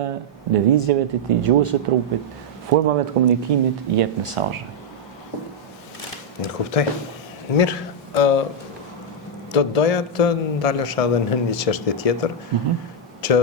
lëvizjeve të tij, gjuhës së trupit, formave të komunikimit jep mesazhe. Në kuptoj. Mirë, do doja të ndalesh edhe në një çështje tjetër, që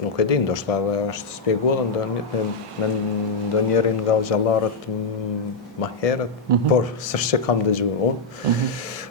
nuk e di, ndoshta edhe është shpjeguar me ndonjërin nga xhallarët më herët, por s'është që kam dëgjuar unë.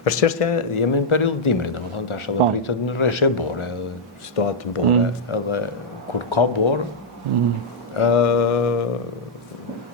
Është çështja, jemi në periudhë dimri, domethënë tash edhe pritet në rreshë bore, edhe situatë bore, edhe kur ka borë,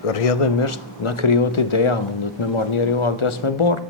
rrjedhimisht na krijohet ideja, mundet me marrë njeriu abdes me borë.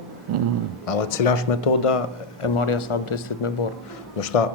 Edhe cila është metoda e marrjes abdestit me borë? Ndoshta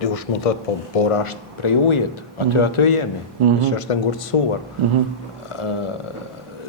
dikush mund thotë, po bora është prej ujit, aty jemi, që është ngurtësuar.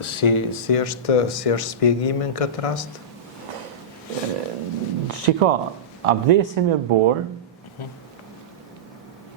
Si është shpjegimi në këtë rast? Shiko, abdesi me borë,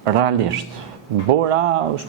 realisht, bora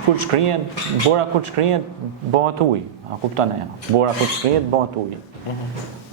kur shkrihet, bëhet ujë, a kupton e? Bora kur shkrihet bëhet ujë.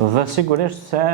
Dhe sigurisht se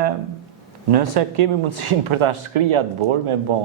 nëse kemi mundësinë për ta shkriar atë borë me bë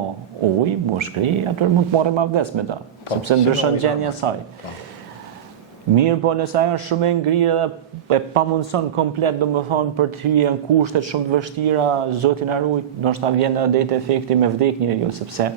ujë, mu shkri, atëherë mund të marrim abdes me ta, sepse ndryshon gjendja e saj. Mirë, po nëse ajo është shumë e ngrirë dhe e pamundson komplet, domethënë për të hyrë në kushte shumë të vështira, Zoti na ruaj, ndoshta vjen edhe deri te efekti me vdekje njeriu, sepse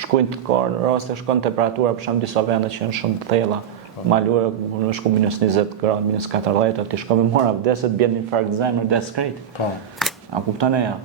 shkojnë të korë, në raste shkon temperatura për shemb disa vende që janë shumë të thella, malore në shku minus 20 gradë, minus 40, ti shkon me marr abdeset, bën një fark zemër dhe skret. A kupton e ja?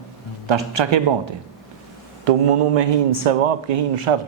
Tash çka ke bën ti? Tu mundu me hinë sevap, ke hinë sharr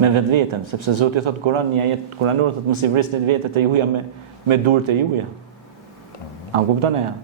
me vetveten, sepse Zoti thot Kur'an, një ajet kuranor thot mos i vrisni vetët e juaja me durët e juaja. A kupton e ja?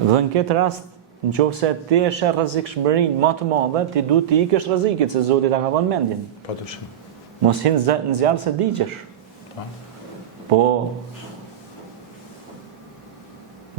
Dhe në këtë rast, nëse ti e sheh rrezikshmërinë më të madhe, ti duhet të ikësh rrezikit se Zoti ta ka dhënë mendjen. Patyshim. Mos hin në zjarr se digjesh. Po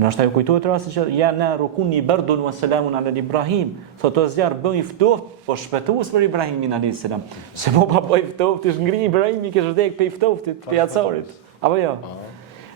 nështë ajo kujtohet rasti që janë rukuni bardun wa salamun ala Ibrahim, thotë o zjarr bëj ftoft, po shpëtues për Ibrahimin alayhis salam. Se po pa bëj ftoft, është ngri Ibrahimi që vdek pe ftoftit, pe acarit. Apo jo?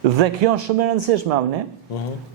Dhe kjo është shumë e rëndësishme avne,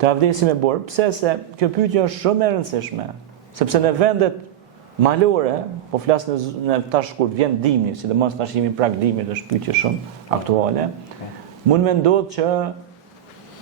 të abdesi me borë, pse se kjo pyetje është shumë e rëndësishme, sepse në vendet malore, po flas në tash kur vjen dimri, sidomos tash jemi prak dimrit, është pyetje shumë aktuale. Mund me ndodhë që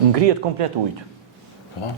ngrihet komplet ujtë.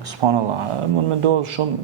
Subhanallah, mund me ndodhë shumë,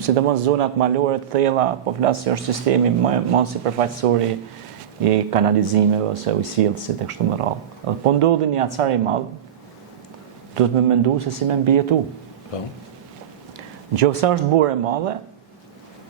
sidomos zonat malore të thella, po flas se është sistemi më sipërfaqësori i kanalizimeve ose ujësillësit e kështu me radhë. Edhe po ndodhi një acar i madh, duhet me mendu se si me mbijetu. Nëse është burë e madhe,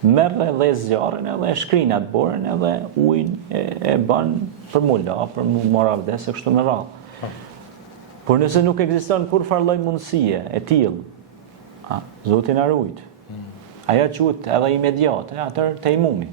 merr edhe zjarrin edhe e shkrin atë borën edhe ujin e bën për mu la, për mu marrë avdes e kështu me radhë. Por nëse nuk ekziston kur farloj mundësie e tillë, Zoti na ruajt. Aja quhet edhe imediate, atëherë tejmumi.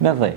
Me dhej.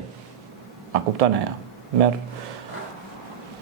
A kupton aja? Merr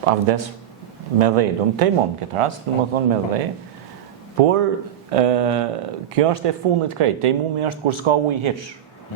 avdes me dhej, do të tejmom këtë rast, do të thonë me dhej, por kjo është e fundit krejt. Tejmumi është kur s'ka ujë hiç.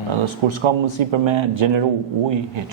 Edhe kur s'ka mundësi për me gjeneru ujë hiç.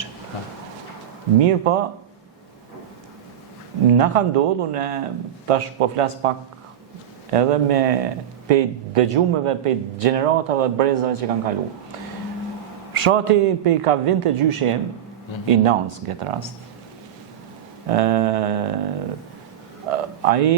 Mirë po, na ka ndodhur, ne tash po flas pak edhe me pej dëgjumeve, pej gjeneratave dhe brezave që kanë kalu. Fshati pej ka vind të gjyshem i Nans në këtë rast. Ai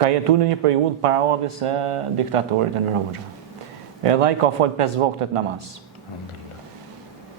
ka jetu në një periudhë paraardhjes së diktatorit Enver Hoxha. Edhe ai ka fol 5 vakte namaz.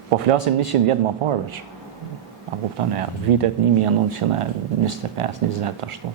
Po flasim 100 vjet më parë veç. A kupton e vitet 1925-20 ashtu.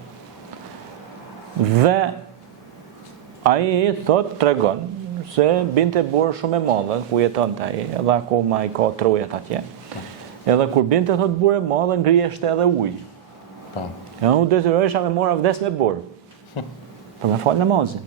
Dhe ai tregon se binte borë shumë e madhe ku jetonte ai, edhe akoma ai ka trojet atje. Edhe kur binte borë e madhe ngriheshte edhe ujë. Edhe unë detyrohesha me marr avdes me borë. Për me fal namazin.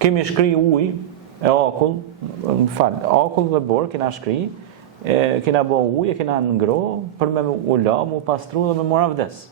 Kemi shkri ujë e akull, akull dhe borë kena shkri, kena bo ujë, kena ngro për me u la, mu pastru dhe me marr avdes.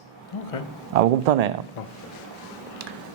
A më kupton e ja.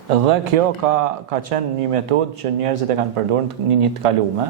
Dhe kjo ka qenë një metodë që njerëzit e kanë përdorur në një të kalume,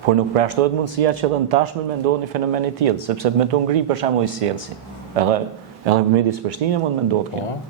por nuk përjashtohet mundësia që edhe në tashme me ndodhë një fenomen i tillë, sepse me të ngri për shembull ujësillësi. Edhe midis Prishtinës mund me ndodhë kjo.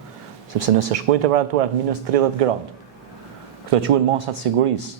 Sepse nëse shkojnë temperaturat -30 gradë, këto quhen masat sigurisë.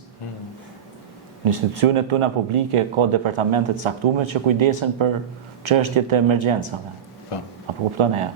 Në institucionet tona publike ka departamente të caktuara që kujdesen për çështjet e emergjencave. Apo kupton e ja.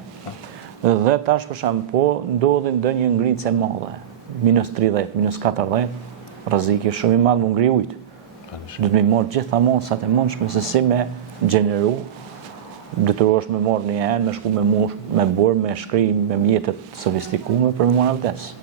Dhe tash për shembull po ndodhin ndonjë ngritje e madhe, -30, -40, rreziku shumë i madh mu ngri ujit. Do të më marr gjitha mosat e mundshme se si me gjeneru, detyrohesh me marr një herë, me shku me mush, me bor, me shkri, me mjetet sofistikume për me marr avdes.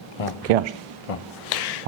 Kjo është.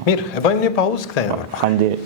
Mirë, e bëjmë një pauzë kthehemi. Faleminderit.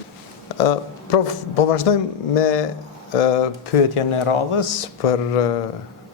Prof, po vazhdojmë me pyetjen e radhës për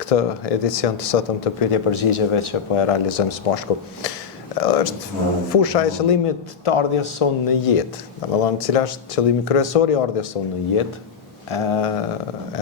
këtë edicion të sotëm të pyetje përgjigjeve që po e realizojmë së bashku. Është fusha e qëllimit të ardhjes sonë në jetë. Domethënë, cila është qëllimi kryesor i ardhjes sonë në jetë,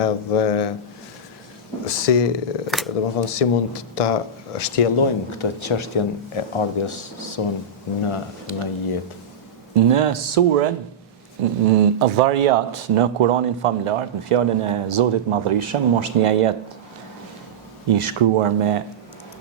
edhe si mund ta shtjellojmë këtë çështjen e ardhjes sonë në jetë. Në surën Dhariyat në Kur'anin famlar, në fjalën e Zotit Madhërisëm, është një ajet i shkruar me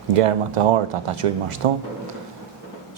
germa të harta, ta quajmë ashtu,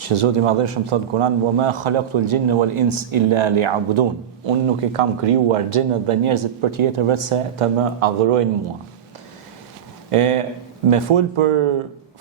që Zoti i Madhërisëm thotë në Kur'an: "Wa ma khalaqtul jinna wal ins illa liya'budun." Unë nuk i kam krijuar xhinët dhe njerëzit për tjetër vetëm se të më adhurojnë mua. Me fol për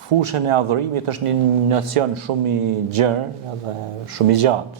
fushën e adhurimit është një nocion shumë i gjerë dhe shumë i gjatë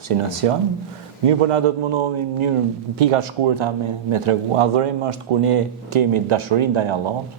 si nocion. Mirë, po na do të mundohemi në mënyrë pika shkurta me tregu. Adhurim është kur ne kemi dashuri ndaj Allahut,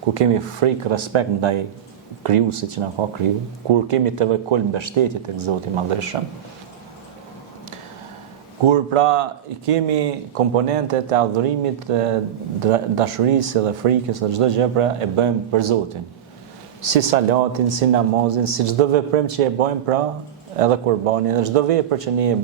kur kemi frikë, respekt ndaj krijuesit që na ka kriju, kur kemi tevekul mbështetje tek Zoti i Madhërisëm. Kur pra i kemi komponentet e adhurimit, dashurisë dhe frikës dhe çdo gjë pra e bëjmë për Zotin. Si salatin, si namazin, si çdo veprim që e bëjmë pra edhe kurbani, edhe çdo vepër që ne e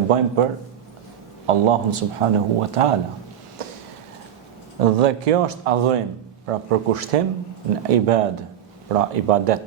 bëjmë për Allahun subhanahu wa taala. Dhe kjo është adhurim, pra përkushtim në ibad, pra ibadet.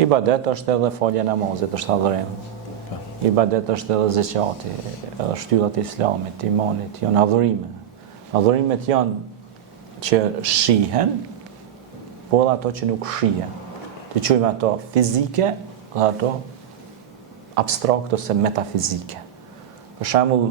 Ibadet është edhe falja namazit, është adhurim. Ibadet është edhe zeqati, edhe shtyllat e islamit, imanit, janë adhurime. Adhurimet janë që shihen, po edhe ato që nuk shihen. Të quajmë ato fizike dhe ato abstrakt ose metafizike. Për shembull,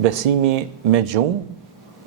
besimi me gjuhë,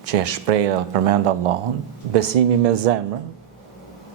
që e shpreh dhe përmend Allahun, besimi me zemër,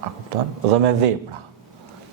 a kupton? Dhe me vepra.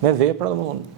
Me vepra, domethënë,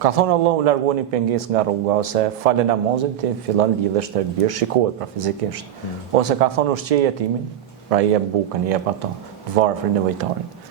ka thonë Allahu largoni pengesë nga rruga, ose falë namazin ti fillon lidhesh të birë, shikohet pra fizikisht. Ose ka thonë ushqej jetimin, pra i jep bukën, i jep ato, të varfër nevojtarit.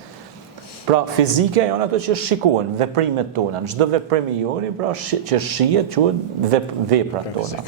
Pra fizike janë ato që shikohen, veprimet tona, çdo veprim i joni, pra që shihet quhet veprat tona.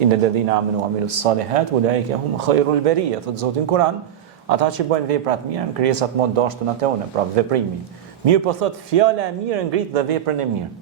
Inna alladhina amanu wa amilus salihat ulaika hum khairul bariyah, thot Zoti në Kur'an, ata që bëjnë veprat mira, në krijesat më dashur atë one, pra veprimi. Mirë po thot fjala e mirë ngrit dhe veprën e mirë.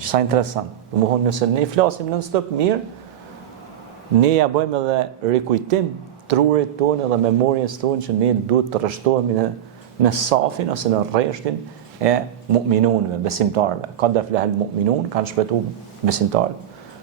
Sa interesant. Domethënë nëse ne flasim non stop mirë, ne ja bëjmë edhe rikujtim trurit tonë dhe memorjes tonë që ne duhet të rreshtohemi në safin ose në rreshtin e mu'minunëve, besimtarëve. Qad aflahal mu'minun, kanë shpëtuar besimtarët.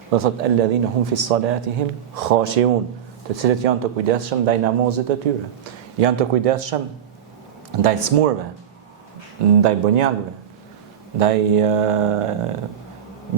Do thot alladhina hum fi salatihim khashi'un, të cilët janë të kujdesshëm ndaj namazit të tyre. Janë të kujdesshëm ndaj smurve, ndaj bonjangëve, ndaj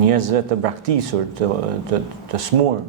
njerëzve të braktisur, të smur.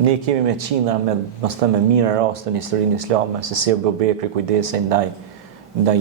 Ne kemi me qindra me mira raste në historinë islame, se si Abu Bekri kujdesej ndaj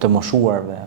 të moshuarve,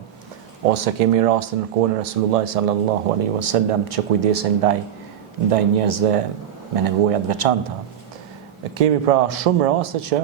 ose kemi raste në kohën e Resulullah sallallahu alaihi wasallam që kujdesej ndaj njerëzve me nevoja të veçanta. Kemi pra shumë raste që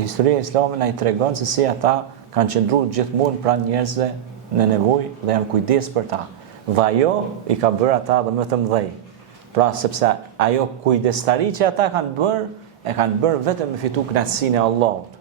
historia islame na i tregon se si ata kanë qëndruar gjithmonë pranë njerëzve në nevojë dhe janë kujdes për ta. Dhe ajo i ka bërë ata dhe më të mëdhej. Pra sepse ajo kujdestari që ata kanë bërë, e kanë bërë vetëm me fitu kënaqësinë e Allahut.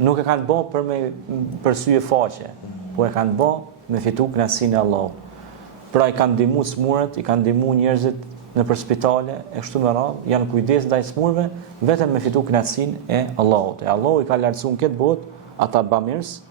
Nuk e kanë bërë për sy e faqe, po e kanë bërë me fitu kënaqësinë e Allahut. Pra i kanë ndihmuar smurët, i kanë ndihmuar njerëzit në për spitale, e kështu me radhë, janë kujdes ndaj smurëve vetëm me fitu kënaqësinë e Allahut. E Allahu i ka lartësuar këtë botë ata bamirës,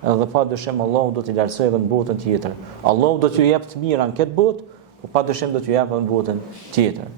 edhe pa dyshim Allahu do t'i lartësojë edhe në botën tjetër. Allahu do t'ju jep të mira në këtë botë, po pa dyshim do t'ju jep edhe në botën tjetër.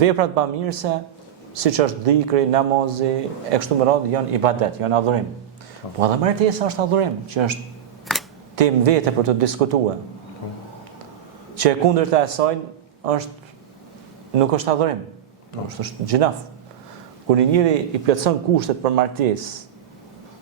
Veprat bamirëse, siç është dhikri, namazi, e kështu me radhë, janë ibadet, janë adhurim. Po edhe martesa është adhurim, që është temë vete për të diskutuar. Që e kundërta e saj nuk është adhurim, është gjinaf. Kur një njeri i plotson kushtet për martesë,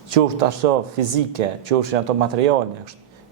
qoftë ashtu fizike, qoftë ato materiale,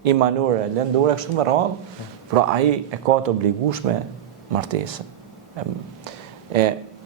imanore, lëndore, kështu me radhë, pra ai e ka të obligueshme martesën.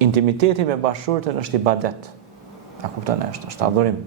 Intimiteti me bashkëshorten është ibadet. A kupton është adhurim.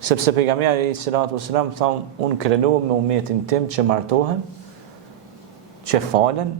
Sepse pejgamberi sallallahu alaihi wasallam thonë, unë krenohem me umetin tim që martohen, që falen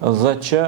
dhe që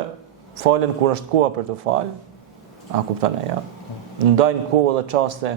falen kur është koha për të falë. A kupton ajo? Ndajnë kohë dhe çaste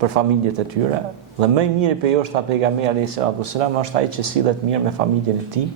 për familjet e tyre, dhe më i miri për jo është pejgamberi sallallahu alaihi wasallam është ai që sillet mirë me familjen e tij,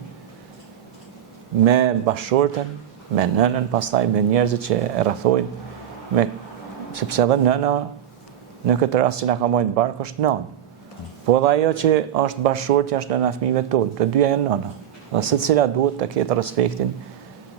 me bashkëshorten, me nënën, pastaj me njerëzit që e rrethojnë, sepse edhe nëna në këtë rast që na ka marrë bark është nënë. Po edhe ajo që është bashkëshortja është nëna e fëmijëve tonë, të dyja janë nëna. Dhe secila duhet të ketë respektin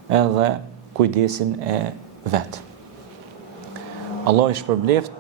edhe kujdesin e vet. Allah i shpërbleft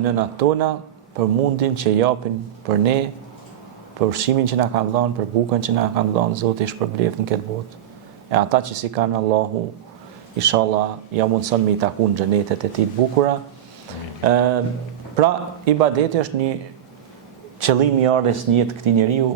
nënat tona për mundin që japin për ne, për ushqimin që na kanë dhënë, për bukën që na kanë dhënë, Zoti i shpërbleft në këtë botë. E ata që si kanë Allahu, inshallah, ja mundson me i taku në xhenetet e tij të bukura. Pra, ibadeti është një qëllim i ardhes në jetë këtij njeriu,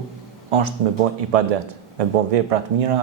është me bë ibadet, me bë vepra të mira,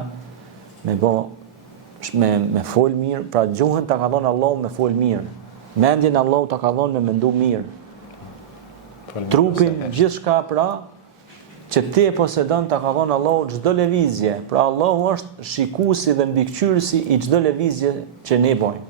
me fol mirë, pra gjuhën ta ka dhënë Allahu me fol mirë. Mendjen Allahu ta ka dhënë me mendu mirë. Trupin, gjithçka pra që ti e posedon ta ka dhënë Allahu çdo lëvizje. Pra Allahu është shikuesi dhe mbikëqyrësi i çdo lëvizje që ne bëjmë.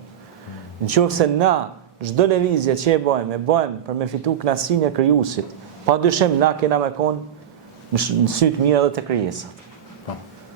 Nëse na çdo lëvizje që e bëjmë për me fitu kënaqësinë e krijuesit, padyshim na kena me kon në sy të mirë edhe të krijesat.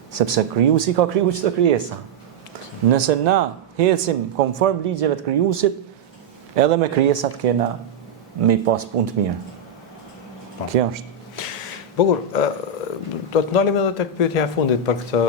Sepse krijuesi ka krijuar çdo krijesa. Nëse na ecim konform ligjeve të krijuesit, edhe me krijesat kena me pas punë të mirë. Kjo është. Bukur, do të ndalim edhe tek pyetja e fundit për këtë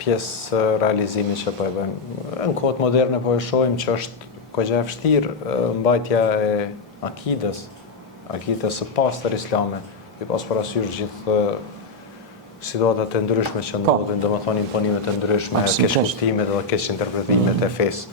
pjesë realizimi që po e bëjmë. Në kohët moderne po e shohim që është goxha e vështirë mbajtja e akidës së pastër islame, i pas parasysh gjithë situatat e ndryshme që ndodhin, domethënë imponime të ndryshme, keq kuptimet dhe keq interpretimet e fesë.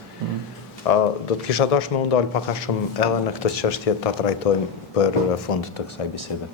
Do të kisha dashur më ndal pak a shumë edhe në këtë çështje ta trajtojmë për fund të kësaj bisede.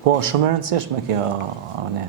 Po, shumë e rëndësishme kjo,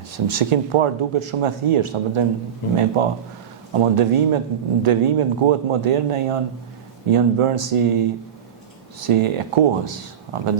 se në shikim të parë duket shumë e thjeshtë, apo me pa, ama devimet në kohët moderne janë bërë si e kohës, apo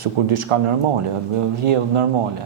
sikur diçka normale, rrjedh normale.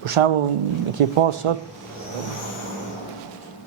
Për shembull, ke pas sot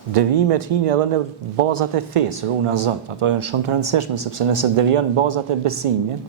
devimet hinë edhe në bazat e fesë, runa Zot. Ato janë shumë të rëndësishme sepse nëse devijon bazat e besimit,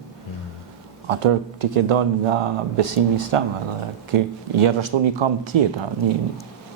atër ti ke dalë nga besimi islam, edhe je rreshtu një kamp tjetër,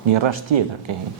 një rresht tjetër ke hinë.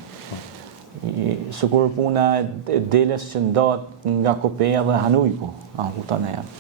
Sikur puna e deles që ndahet nga Kopeja dhe Hanujku, kupton e jam.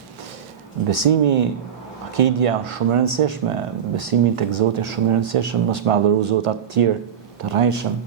Besimi akidja shumë e rëndësishme, besimi tek Zoti shumë i rëndësishëm, mos me adhuru zotat të tjerë të rrejshëm,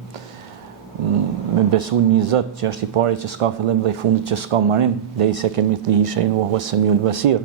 me besu një Zot që është i pari që s'ka fillim dhe i fundit që s'ka marim, lejse kemi të lihishin wa huwa samiul basir.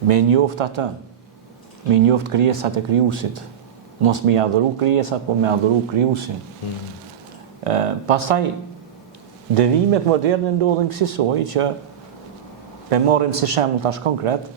Me njoft atë, me njoft krijesat e krijuesit, mos me adhuru krijesat, po me adhuru krijuesin. Pastaj devimet moderne ndodhin kësaj që e marrim si shembull tash konkret,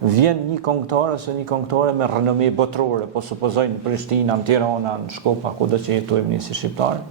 vjen një këngëtar ose një këngëtare me renome botërore, po supozojnë në Prishtinë, në Tiranë, në Shkupa, kudo që jetojmë ne si shqiptar.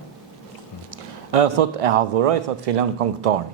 Thot e adhuroj, thot filan këngëtari.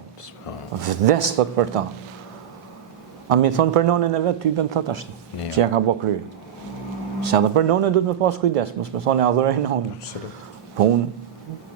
Vdes thot për ta. A mi thonë për nonën e vetë, ty bën thot ashtu, që ja ka bo kryer. Se edhe për nonën duhet me pas kujdes, mos me thonë e adhuroj nonën. Po unë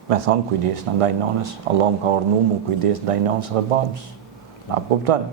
me thonë kujdes në ndaj nonës, Allah më ka ordnu mu kujdes ndaj nonës dhe babës. A kupton?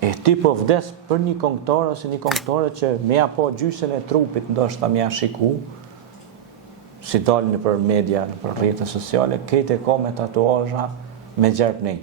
E ti po vdes për një këngëtar ose një këngëtare që me apo gjysën e trupit ndoshta me ja shiku, si dalë në për media, në për rrjetet sociale, kejt e ka me tatuazha me gjerpnej,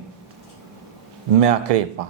me akrepa,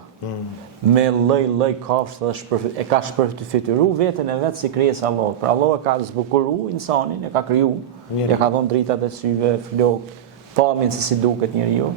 me lloj kafshë dhe e ka shpërfytyru veten e vet si krijesë Allah. Pra Allah e ka zbukuru insanin, e ka kriju, ja ka dhënë dritat e syve, flok, pamjen se si duket njeriu.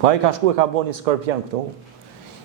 Po ai ka shku e ka bën një skorpion këtu.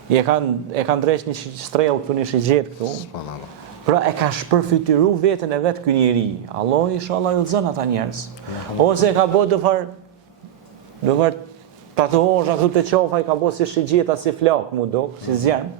E kanë ndresh një strell këtu, një shigjet këtu. Pra e ka shpërfytyru veten e vet ky njeri. Allah inshallah ju lëzon ata njerëz. Ose e ka bë do far tatuazha këtu te qofa, i ka bë si shigjeta, si flak, mu do, si zjem.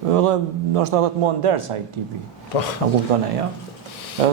Edhe ndoshta edhe të më ndersa ai tipi. A kupton ai, ja?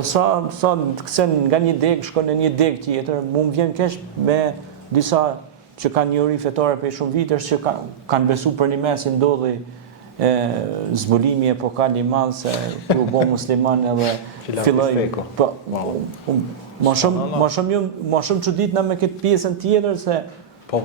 Sa të kthen nga një deg shkon në një deg tjetër, mu më vjen keq me disa që kanë njohuri fetare për shumë vitesh që kanë besu për një mes i ndodhi zbulimi epokal i madh se u bë musliman edhe filloi po më shumë çuditna me këtë pjesën tjetër se po.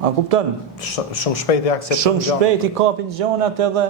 A kupton? Shumë shpejt i akceptojnë. Shumë shpejt i kapin gjanat edhe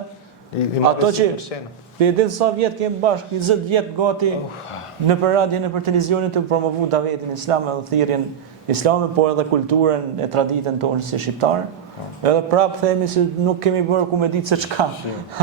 ato që për sa vjet kemi bashkë, 20 vjet gati në për radio, në për televizionin të promovu davetin islam edhe thirrjen islame, por edhe kulturën e traditën tonë si shqiptar. Edhe prapë themi se nuk kemi bërë ku me ditë se çka.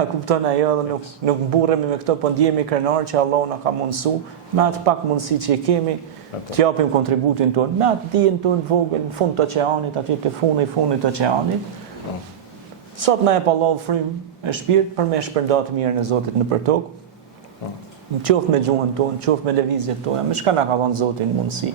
A kupton ajo edhe nuk mburremi me këto, po ndjehemi krenar që Allah na ka mundsu me atë pak mundësi që kemi të japim kontributin tonë, me atë dijen tonë vogël në fund të oqeanit, aty të fundit të oqeanit. Sot na jep Allahu frymë e shpirt për me shpërndarë mirën e Zotit nëpër tokë. Qoftë me gjuhën tonë, qoftë me lëvizjet tona, me çka na ka dhënë Zoti në mundësi.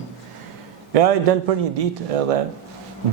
E ai del për një ditë edhe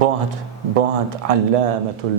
bëhet allamatul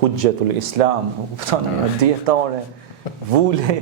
hujjatul islam, kupton, dietare vule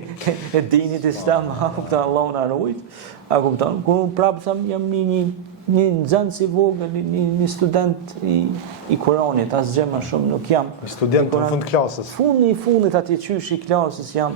e dinit islam, kupton, Allahu na ruajt. A kupton? Ku prapë tham jam një nxënës i vogël, një student i Kuranit, asgjë më shumë nuk jam. Student në fund klasës. Fundit atje qysh i klasës jam.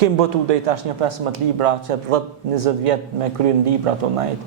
Kem botu deri tash një 15 libra, që 10-20 vjet me kryen libra ato najt.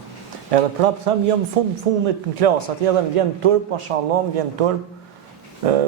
Edhe prapë tham jam fundit në klasë, atje edhe më vjen turp, mashallah, më vjen turp.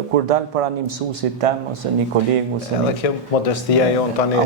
Kur dal para një mësuesi tem ose një kolegu ose edhe kjo modestia jon tani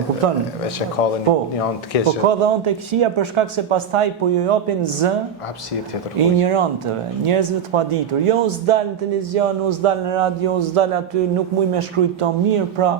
veç e ka një anë të keqe. Po ka dhe anë të këqija për shkak se pastaj po ju japin zë hapësirë tjetër ignorantëve, njerëzve të paditur. Jo s'dal në televizion, s'dal në radio, s'dal aty, nuk muj me shkruajt to mirë, pra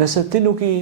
nëse ti nuk i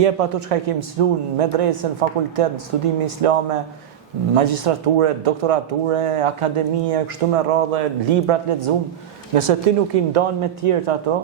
jep ato çka i ke mësuar në medresën, fakultet, studime islame, magjistrature, doktorature, akademie, kështu me radhë, libra të lexuar. Nëse ti nuk i ndan me tjerët ato,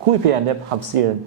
ku i pëja lep hapësirën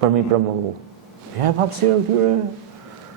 për mi promovu? Jep hapësirën tyre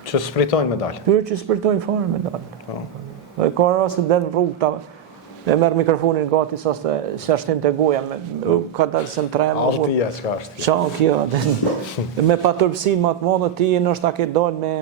që spiritojnë me dalë. Tyre që spiritojnë fare me dalë. Dhe ka raste den rrugë e merr mikrofonin gati sa se shtim te goja ka dalë se në tren. Altia çka është. Çao kjo. Me paturpsinë më të madhe ti ndoshta ke dalë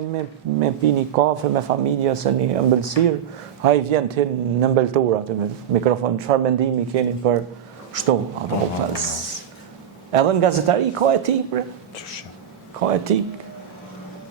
me pini kafe me familje ose një ëmbëlsirë, ai vjen ti në ëmbëltura aty me mikrofon. Çfarë mendimi keni për kështu? Apo edhe në gazetari ka etik, bre. Ka etik.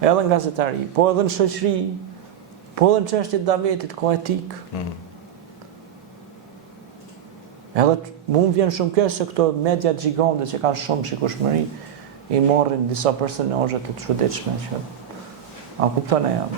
Edhe në gazetari, po edhe në shoqëri, po edhe në çështjet e davetit ka etik. Edhe mu vjen shumë keq se këto media gjigante që kanë shumë shikueshmëri i marrin disa personazhe të çuditshme që a kupton e jam.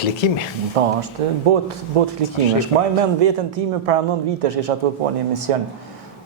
Klikimi. Po, është bot klikimi. Maj mend veten time para 9 vitesh isha aty po një emision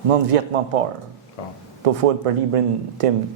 9 vjet më parë. Po fol për librin tim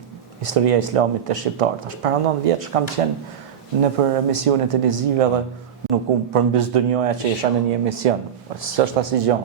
Historia e Islamit te shqiptarët. Tash para 9 vjeç kam qenë në për emisione televizive dhe nuk u përmbysdonjoja që isha në një emision. S'është asnjë gjë.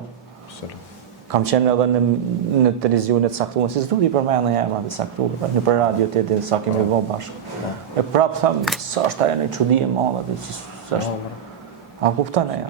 Kam qenë edhe në televizione të caktuara, si s'duri për më në emra të caktuara, në për radio të ditë sa kemi vënë bashkë. E prap tham, sa është ajo një çudi e madhe, s'është. A kupton ajo?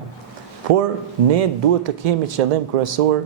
Por ne duhet të kemi qëllim kryesor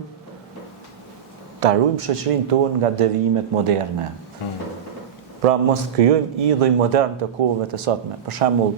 ta ruajmë shoqërinë tonë nga devijimet moderne. Pra mos krijojmë idhuj modern të kohëve të sotme. Për shembull,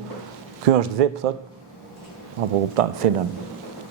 ky është vip thot, apo kupton filën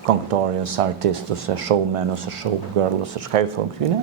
këngëtari ose artist ose showman ose showgirl ose çka i thon këtyne,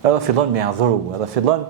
edhe fillon me adhuru, edhe fillon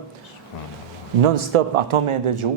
non stop ato me dëgju,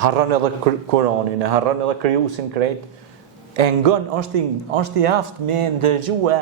harron edhe Kur'anin, harron edhe krijuesin krejt, e ngon është i aftë me ndëgjue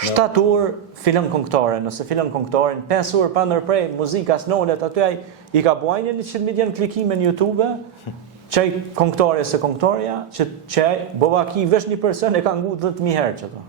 7 orë filon këngëtare, nëse filon këngëtarin 5 orë pa ndërprej muzikë as nolet aty ai i ka bujnë 100 milion klikime në YouTube. Qaj këngëtare se këngëtarja, që Bobaki vesh një person e ka ngu 10.000 herë që to.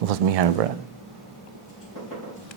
10.000 herë, bre.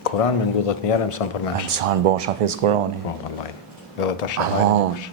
Kur'an me ngu 10.000 herë mëson për mesh. Mëson bosh hafiz Kur'ani. Po, vallaj. Edhe ta shallaj.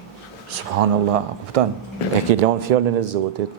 Subhanallah, a kupton? E ke lënë fjalën e Zotit.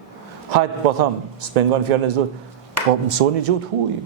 Hajt po them, s'pengon fjalën e Zotit. Po mësoni gjuhë huaj.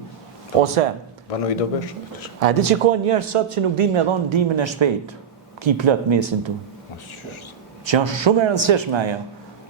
Ose banoj do bësh. A di që ka njerëz sot që nuk dinë me dhon ndihmën e shpejtë. Ki plot mesin tu. Që është shumë e rëndësishme ajo.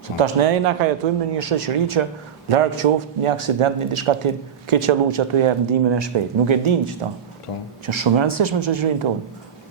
Se tash ne na ka jetojmë në një shoqëri që larg qoftë një aksident, një diçka tjetër, ke qellu që aty jep ndihmën e shpejtë. Nuk e din çto. Që është shumë e rëndësishme në shoqërinë tonë.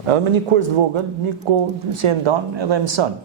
Edhe me një kurs të vogël, një kohë si e ndan edhe mëson.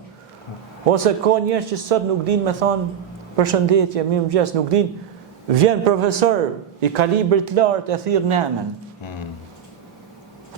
Ose ka njerëz që sot nuk din me thon përshëndetje, mirëmëngjes, nuk din. Vjen profesor i kalibrit lartë e thirr nemen.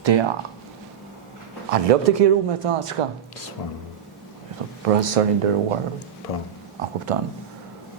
Te a lop të kiru me ta çka? Profesor i nderuar. Po. A kupton?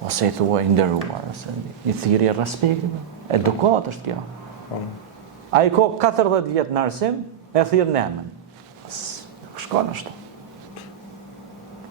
Ose i thua i nderuar, ose i thirrje respekti. Edukat është kjo. Po. Ai ka 40 vjet në arsim, e thirr nemen. Shkon ashtu.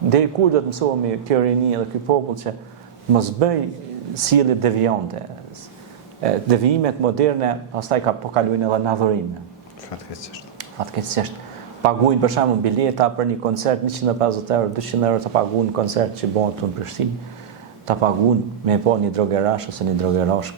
Deri kur do të mësohemi kjo rini dhe ky popull që mos bëj sjellje devijante. Devijimet moderne pastaj ka po kalojnë edhe në adhurime. Fatkeqësisht. Paguajnë për shembull bileta për një koncert 150 euro, 200 euro të paguajnë koncert që bëhet këtu në Prishtinë, ta paguajnë me po një drogerash ose një drogerash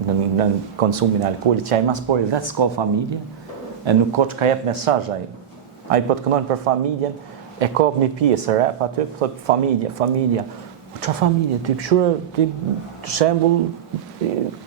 në konsumin e alkoolit, që ai mas pori vetë s'ka familje, e nuk ka çka jep mesazh ai. Ai po të këndon për familjen, e kap një pjesë rap aty, thot familja. Po çfarë familje? Ti kështu ti shembull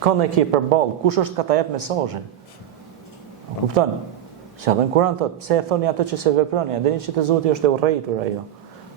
kanë ke për ball, kush është ka ta jep mesazhin? Kupton? Se edhe në Kur'an thot, pse e thoni ato që se veproni, edhe një që të Zoti është e urrëtur ajo.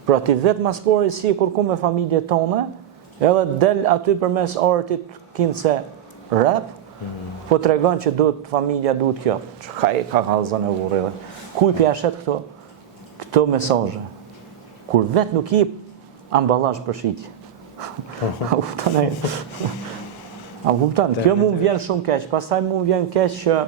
Pra ti vetë mas pori si kur ku me familjet tona, edhe del aty përmes artit kinse rap, po tregon që duhet familja duhet kjo. Ka kallëzën e urrë. Ku i pjashet këto mesazhe? Kur vetë nuk i amballazh për shitje. A kupton? Kjo mund vjen shumë keq, pastaj mund vjen keq që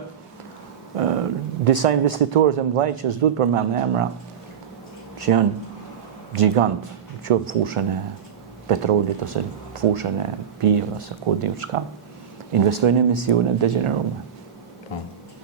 disa investitorë të mëdhej që s'duhet përmend emra, që janë gjigant, që fushën e petrolit ose fushën e pirë ose ku diu çka, investojnë në emisione degenerume.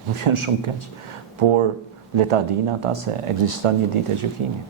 Nuk vjen shumë keq, por le ta dinë ata se ekziston një ditë e gjykimit.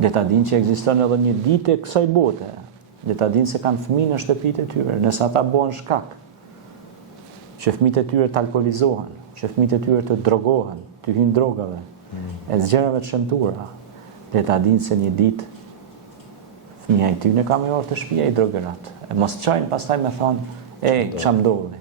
Le ta dinë që ekziston edhe një ditë e kësaj bote. Le ta dinë se kanë fëmijë në shtëpitë e tyre, nëse ata bëhen shkak që fëmijët e tyre të alkoolizohen, që fëmijët e tyre të drogohen, të hyjnë drogave, e zgjerave të shëmtuara, le ta dinë se një ditë Një ty në kam e orë të shtëpia i drogerat. E mos qajnë pastaj me thonë, që ndodhi.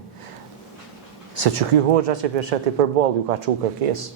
Se që ky hoxha që pjeshet i përbol ju ka qu kërkes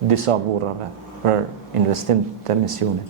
disa burrave për investim të misionin.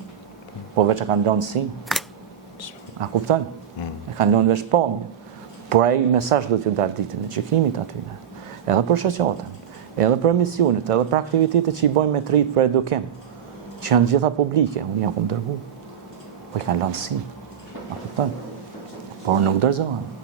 Po veç e kanë lënë sin. A kupton? E kanë lënë veç pomje. Por ai mesazh do t'ju dalë ditën e gjykimit aty. Edhe për shoqatën, edhe për misionet, edhe për aktivitetet që i bojmë me trit për edukim, që janë gjitha publike, unë ja kom dërgu. Po i kanë lënë sin. A kupton? Por nuk dorëzohen.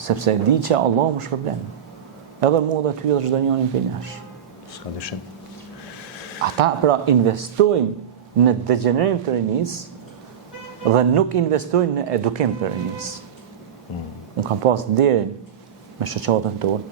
Sepse e di që Allah më shpërblen. Edhe mu dhe ty dhe çdo njërin për njash. S'ka dyshim. Ata pra investojnë në degenerim të rinis dhe nuk investojnë në edukim të rinis. Unë kam pas derin me shoqatën tonë,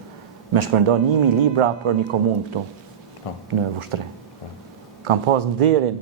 me shpërnda 1000 libra për një komunë këtu në Vushtri. Kam pas derin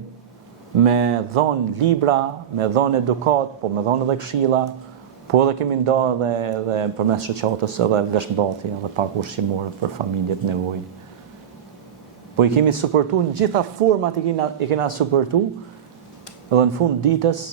me dhonë libra, me dhonë edukat, po me dhonë edhe këshilla, po edhe kemi nda edhe përmes shoqatës edhe veshmbathje edhe pak ushqimore për familjet nevojë. Po i kemi suportu në gjitha format i kena suportu dhe në fund ditës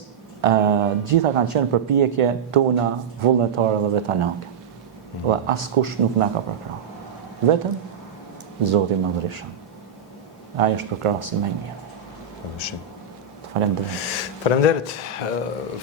gjitha kanë qenë përpjekje tona vullnetare dhe vetanake. Dhe askush nuk na ka përkrahur. Vetëm Zoti i Madhërisht. Ai është përkrahësi më i mirë. Faleminderit.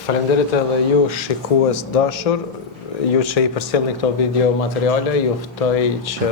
Faleminderit edhe ju shikues dashur, ju që i përcjellni këto video materiale, ju ftoj që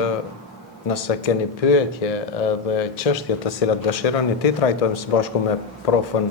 nëse keni pyetje edhe çështje të cilat dëshironi ti trajtojmë së bashku me profën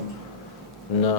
në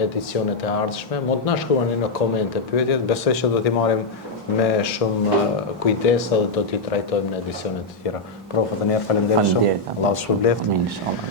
edicionet e ardhshme, mund të na shkruani në komente pyetjet, besoj që do t'i marrim me shumë kujdes dhe do t'i trajtojmë në edicionet të tjera. Profët e njerë, faleminderit shumë. Allahu shpërblet. Amin, inshallah.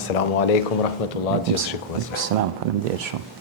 Selamu alaikum, rahmetullah, gjithë shikuesve. Selam, faleminderit shumë.